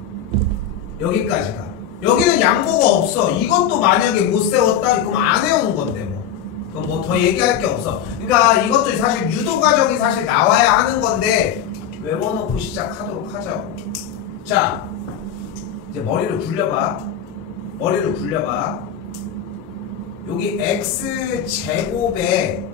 여기까지가. 여기는 양보가 없어. 이것도 만약에 못 세웠다? 그럼 안 해오는 건데 뭐. 그럼 뭐 더 얘기할 게 없어. 그러니까 이것도 사실 유도 과정이 사실 나와야 하는 건데 외워놓고 시작하도록 하자고. 자, 이제 머리를 굴려봐. 머리를 굴려봐. 여기 X제곱에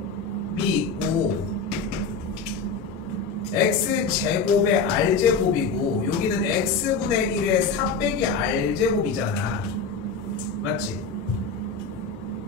B 있고 X제곱의 R제곱이고 여기는 X분의 1의 4 빼기 R제곱이잖아. 맞지?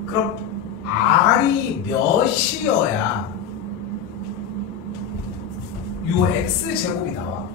그럼 R이 몇이어야 요 X제곱이 나와?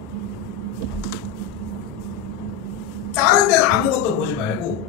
다른 데는 아무것도 보지 말고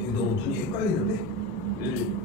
이거 너무 눈이 헷갈리는데? 1.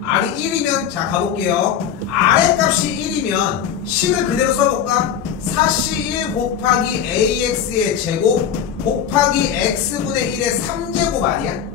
R이 1이면 자 가볼게요. R의 값이 1이면 식을 그대로 써볼까? 4C1 곱하기 AX의 제곱 곱하기 X분의 1의 3제곱 아니야?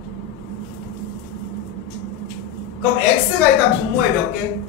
그럼 X가 일단 분모에 몇 개?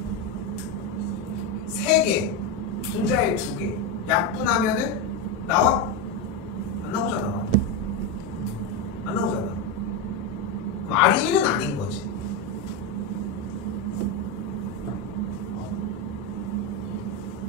3개 분자에 2개 약분하면은 나와? 안 나오잖아. 안 나오잖아. 그럼 R이 1은 아닌 거지.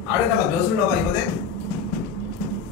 아래다가 몇을 넣어봐 이번엔?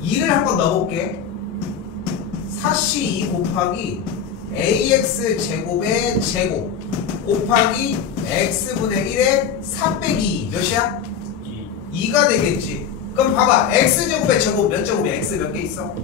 2를 한번 넣어볼게. 4C2 곱하기 AX 제곱의 제곱 곱하기 X분의 1의 4 빼기 2 몇이야? 2가 되겠지. 그럼 봐봐. X제곱의 제곱 몇 제곱이야? X 몇 개 있어?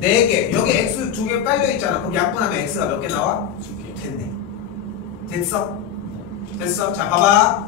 4개. 여기 X 2개 깔려있잖아. 그럼 약분하면 X가 몇 개 나와? 2개. 됐네. 됐어? 됐어? 자 봐봐.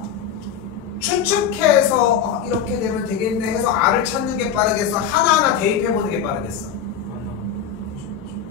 추측해서 이렇게 되면 되겠네 해서 R을 찾는 게 빠르겠어? 하나하나 대입해보는 게 빠르겠어?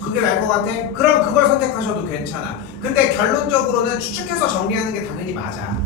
그게 나을 것 같아? 그럼 그걸 선택하셔도 괜찮아. 근데 결론적으로는 추측해서 정리하는 게 당연히 맞아.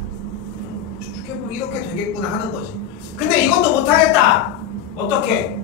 추측해보면 이렇게 되겠구나 하는 거지. 근데 이것도 못하겠다! 어떻게?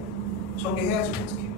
정리해야지 어떡해.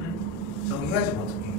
응? 정리해야지 어떡해.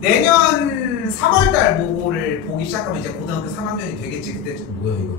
내년 3월달 모고를 보기 시작하면 이제 고등학교 3학년이 되겠지. 그때쯤 뭐야 이거?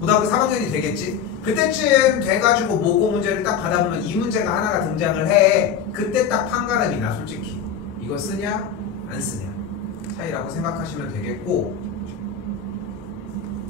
고등학교 3학년이 되겠지? 그때쯤 돼가지고 모고 문제를 딱 받아보면 이 문제가 하나가 등장을 해. 그때 딱 판가름이 나 솔직히. 이거 쓰냐? 안 쓰냐? 차이라고 생각하시면 되겠고.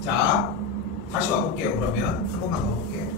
자, 다시 와볼게요. 그러면 한 번만 넣어볼게.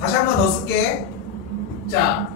다시 한 번 더 쓸게. 자,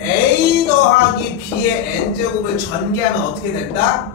A 더하기 B의 N제곱을 전개하면 어떻게 된다?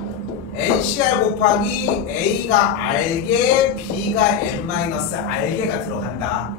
NCR 곱하기 A가 R개, B가 N-R개가 들어간다.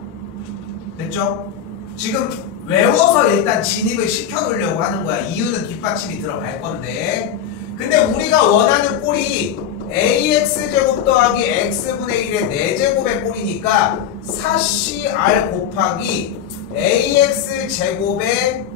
됐죠? 지금 외워서 일단 진입을 시켜놓으려고 하는 거야. 이유는 뒷받침이 들어갈 건데. 근데 우리가 원하는 꼴이 AX제곱 더하기 X분의 1의 4제곱의 꼴이니까 4CR 곱하기 AX제곱의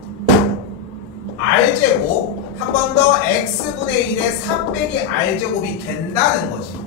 R제곱 한 번 더 X분의 1의 3 빼기 R제곱이 된다는 거지.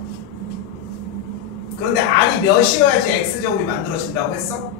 그런데 R이 몇이어야지 X제곱이 만들어진다고 했어?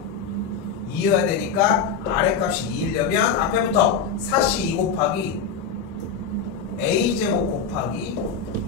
2여야 되니까 R의 값이 2이려면 앞에부터 4C2 곱하기 A제곱 곱하기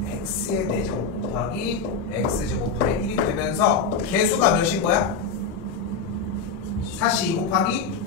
X의 4제곱 곱하기 X제곱분의 1이 되면서 개수가 몇인 거야? 4C2 곱하기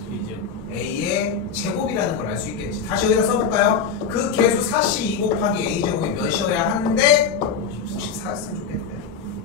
A의 제곱이라는 걸 알 수 있겠지. 다시 여기다 써볼까요? 그 개수 4C2 곱하기 A제곱이 몇이어야 하는데 54였으면 좋겠는데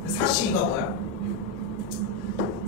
4C2가 뭐야?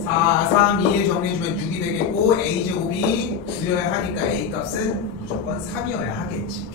4, 3, 2에 정리해주면 6이 되겠고 A제곱이 9여야 하니까 A 값은 무조건 3이어야 하겠지.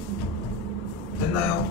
됐나요?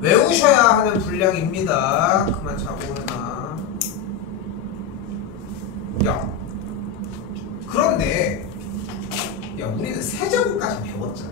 외우셔야 하는 분량입니다. 그만 자고 해놔. 야, 그런데 야 우리는 세제곱까지 배웠잖아.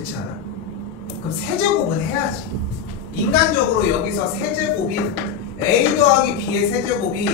그렇지 않아? 그럼 세제곱은 해야지. 인간적으로 여기서 세제곱이 A 더하기 B의 세제곱이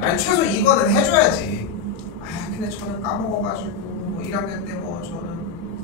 아니 최소 이거는 해줘야지. 아 근데 저는 까먹어가지고 뭐 1학년 때 뭐 저는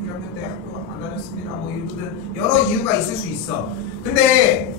1학년 때 학교 안 다녔습니다. 뭐 이유든 여러 이유가 있을 수 있어. 근데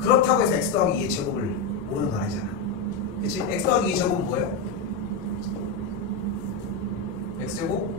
그렇다고 해서 x 더하기 2의 제곱을 모르는 건 아니잖아. 그치? x 더하기 2 제곱은 뭐예요? x제곱?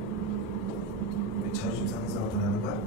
왜 자존심 상해서 나가는 거야?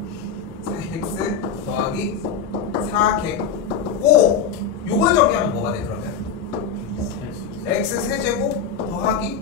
4x 더하기 4개 요걸 정리하면 뭐가 돼 그러면? x 세제곱 더하기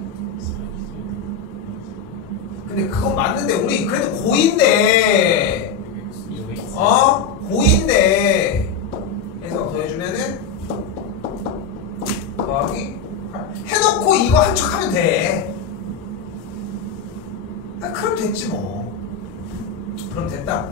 근데 그건 맞는데 우리 그래도 고인데 고인데 해서 더해주면은 더하기 8 해놓고 이거 한 척 하면 돼. 아, 그럼 됐지 뭐. 그럼 됐다.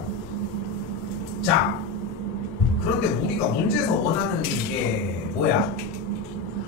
자 그런데 우리가 문제에서 원하는 게 뭐야?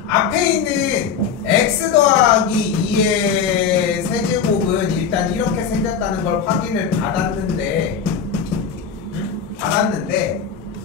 앞에 있는 x 더하기 2의 세제곱은 일단 이렇게 생겼다는 걸 확인을 받았는데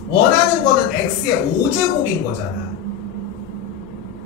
원하는 거는 x의 5제곱인 거잖아.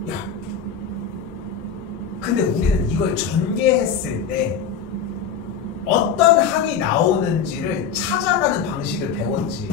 야 근데 우리는 이걸 전개했을 때 어떤 항이 나오는지를 찾아가는 방식을 배웠지.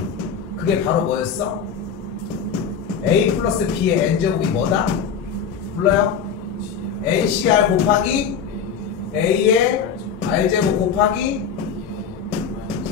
그게 바로 뭐였어? a 플러스 b의 n제곱이 뭐다? 불러요? ncr 곱하기 a의 r제곱 곱하기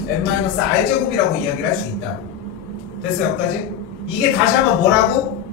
n-r제곱이라고 이야기를 할 수 있다. 됐어요? 여기까지? 이게 다시 한번 뭐라고?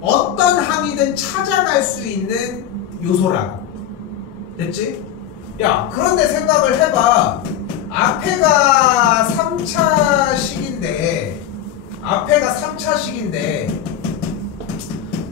어떤 항이든 찾아갈 수 있는 요소라고. 됐지? 야 그런데 생각을 해봐. 앞에가 3차식인데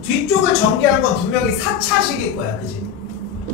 뒤쪽을 전개한 건 분명히 4차식일 거야. 그지?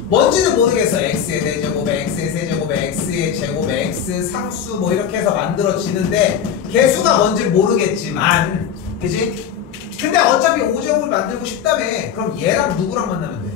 뭔지는 모르겠어. x의 대제곱에 x의 세제곱에 x의 제곱에 x 상수 뭐 이렇게 해서 만들어지는데 개수가 뭔지 모르겠지만 그지? 근데 어차피 5제곱을 만들고 싶다며. 그럼 얘랑 누구랑 만나면 돼?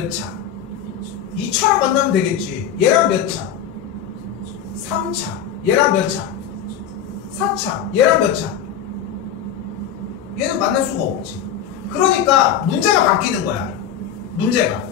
몇 차? 2차랑 만나면 되겠지. 얘랑 몇 차? 3차. 얘랑 몇 차? 4차. 얘랑 몇 차? 얘는 만날 수가 없지. 그러니까 문제가 바뀌는 거야. 문제가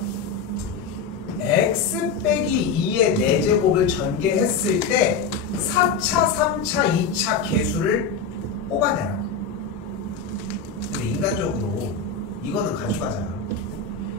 x 빼기 2의 4제곱을 전개했을 때 4차, 3차, 2차 개수를 뽑아내라. 근데 인간적으로 이거는 가져가자.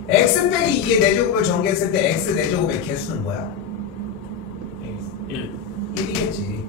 x 빼기 2의 4제곱을 전개했을 때 x 4제곱의 개수는 뭐야? 1이겠지.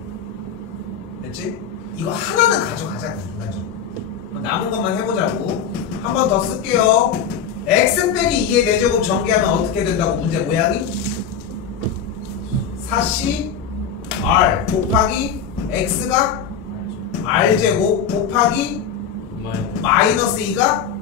됐지? 이거 하나는 가져가자. 인간적으로. 남은 것만 해보자고. 한 번 더 쓸게요. x 빼기 2의 4제곱 전개하면 어떻게 된다고? 문제 모양이 4c r 곱하기 x가 r제곱 곱하기 마이너스 2가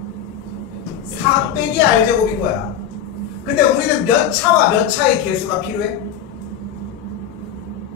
4 빼기 r제곱인 거야. 근데 우리는 몇 차와 몇 차의 개수가 필요해?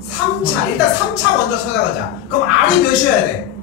3차. 일단 3차 먼저 찾아가자. 그럼 r이 몇이어야 돼?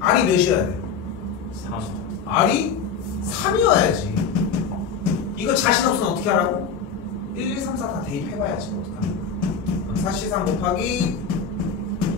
r이 몇이어야 돼? 3. r이 3이어야지. 이거 자신 없으면 어떻게 하라고? 1, 2, 3, 4 다 대입해봐야지. 어떡하나. 그럼 4c3 곱하기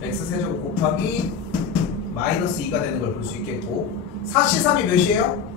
x세제곱 곱하기 마이너스 2가 되는 걸 볼 수 있겠고 4c3이 몇이에요?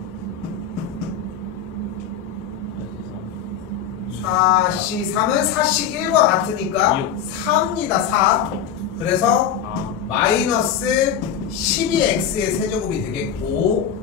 4c3은 4c1과 같으니까 4입니다. 4. 그래서 마이너스 12x의 세제곱이 되겠고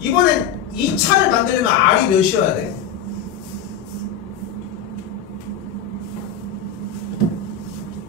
이번엔 2차를 만들려면 r이 몇이어야 돼?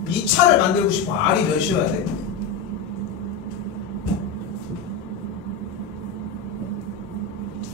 이 차를 만들고 싶어. r이 몇이어야 돼?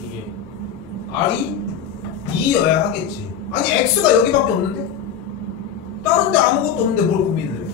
이게 r이 2여야 하겠지. 아니 x가 여기밖에 없는데? 다른 데 아무것도 없는데 뭘 고민을 해?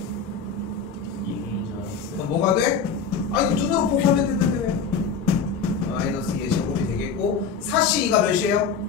2인 줄 알았어요. 그럼 뭐가 돼? 아니 눈으로 보고 하면 되는데 왜? 마이너스 2의 제곱이 되겠고 4c2가 몇이에요?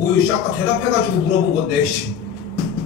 뭐야 씨 아까 대답해가지고 물어본 건데 씨.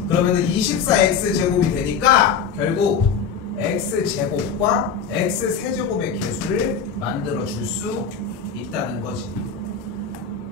그러면은 24x 제곱이 되니까 결국 x 제곱과 x 세제곱의 개수를 만들어 줄 수 있다는 거지.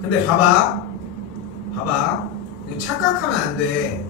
근데 봐봐 이거 착각하면 안 돼.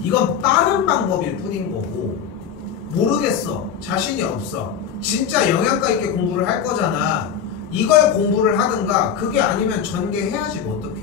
이건 빠른 방법일 뿐인 거고 모르겠어 자신이 없어 진짜 영양가 있게 공부를 할 거잖아. 이걸 공부를 하든가 그게 아니면 전개해야지 뭐 어떡해.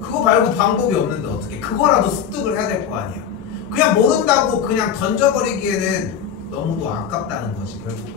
그거 말고 방법이 없는데 어떡해. 그거라도 습득을 해야 될 거 아니야. 그냥 모른다고 그냥 던져버리기에는 너무도 아깝다는 거지 결국은.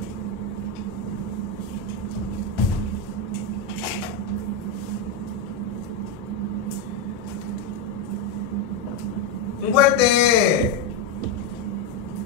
공부할 때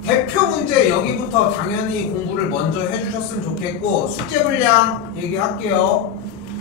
대표 문제 여기부터 당연히 공부를 먼저 해주셨으면 좋겠고 숙제 분량 얘기할게요.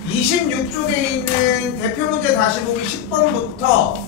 26쪽에 있는 대표 문제 다시 보기 10번부터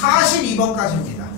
42번까지입니다.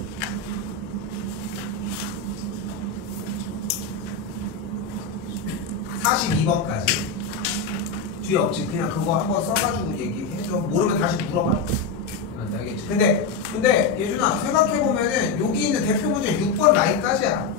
뒤에 없지. 그냥 그거 한번 써가지고 얘기해줘. 모르면 다시 물어봐. 알겠지? 근데 예준아 생각해보면은 여기 있는 대표 문제 6번 라인까지야.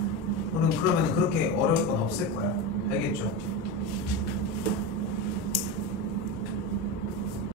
그러면 그렇게 어려울 건 없을 거야. 알겠죠?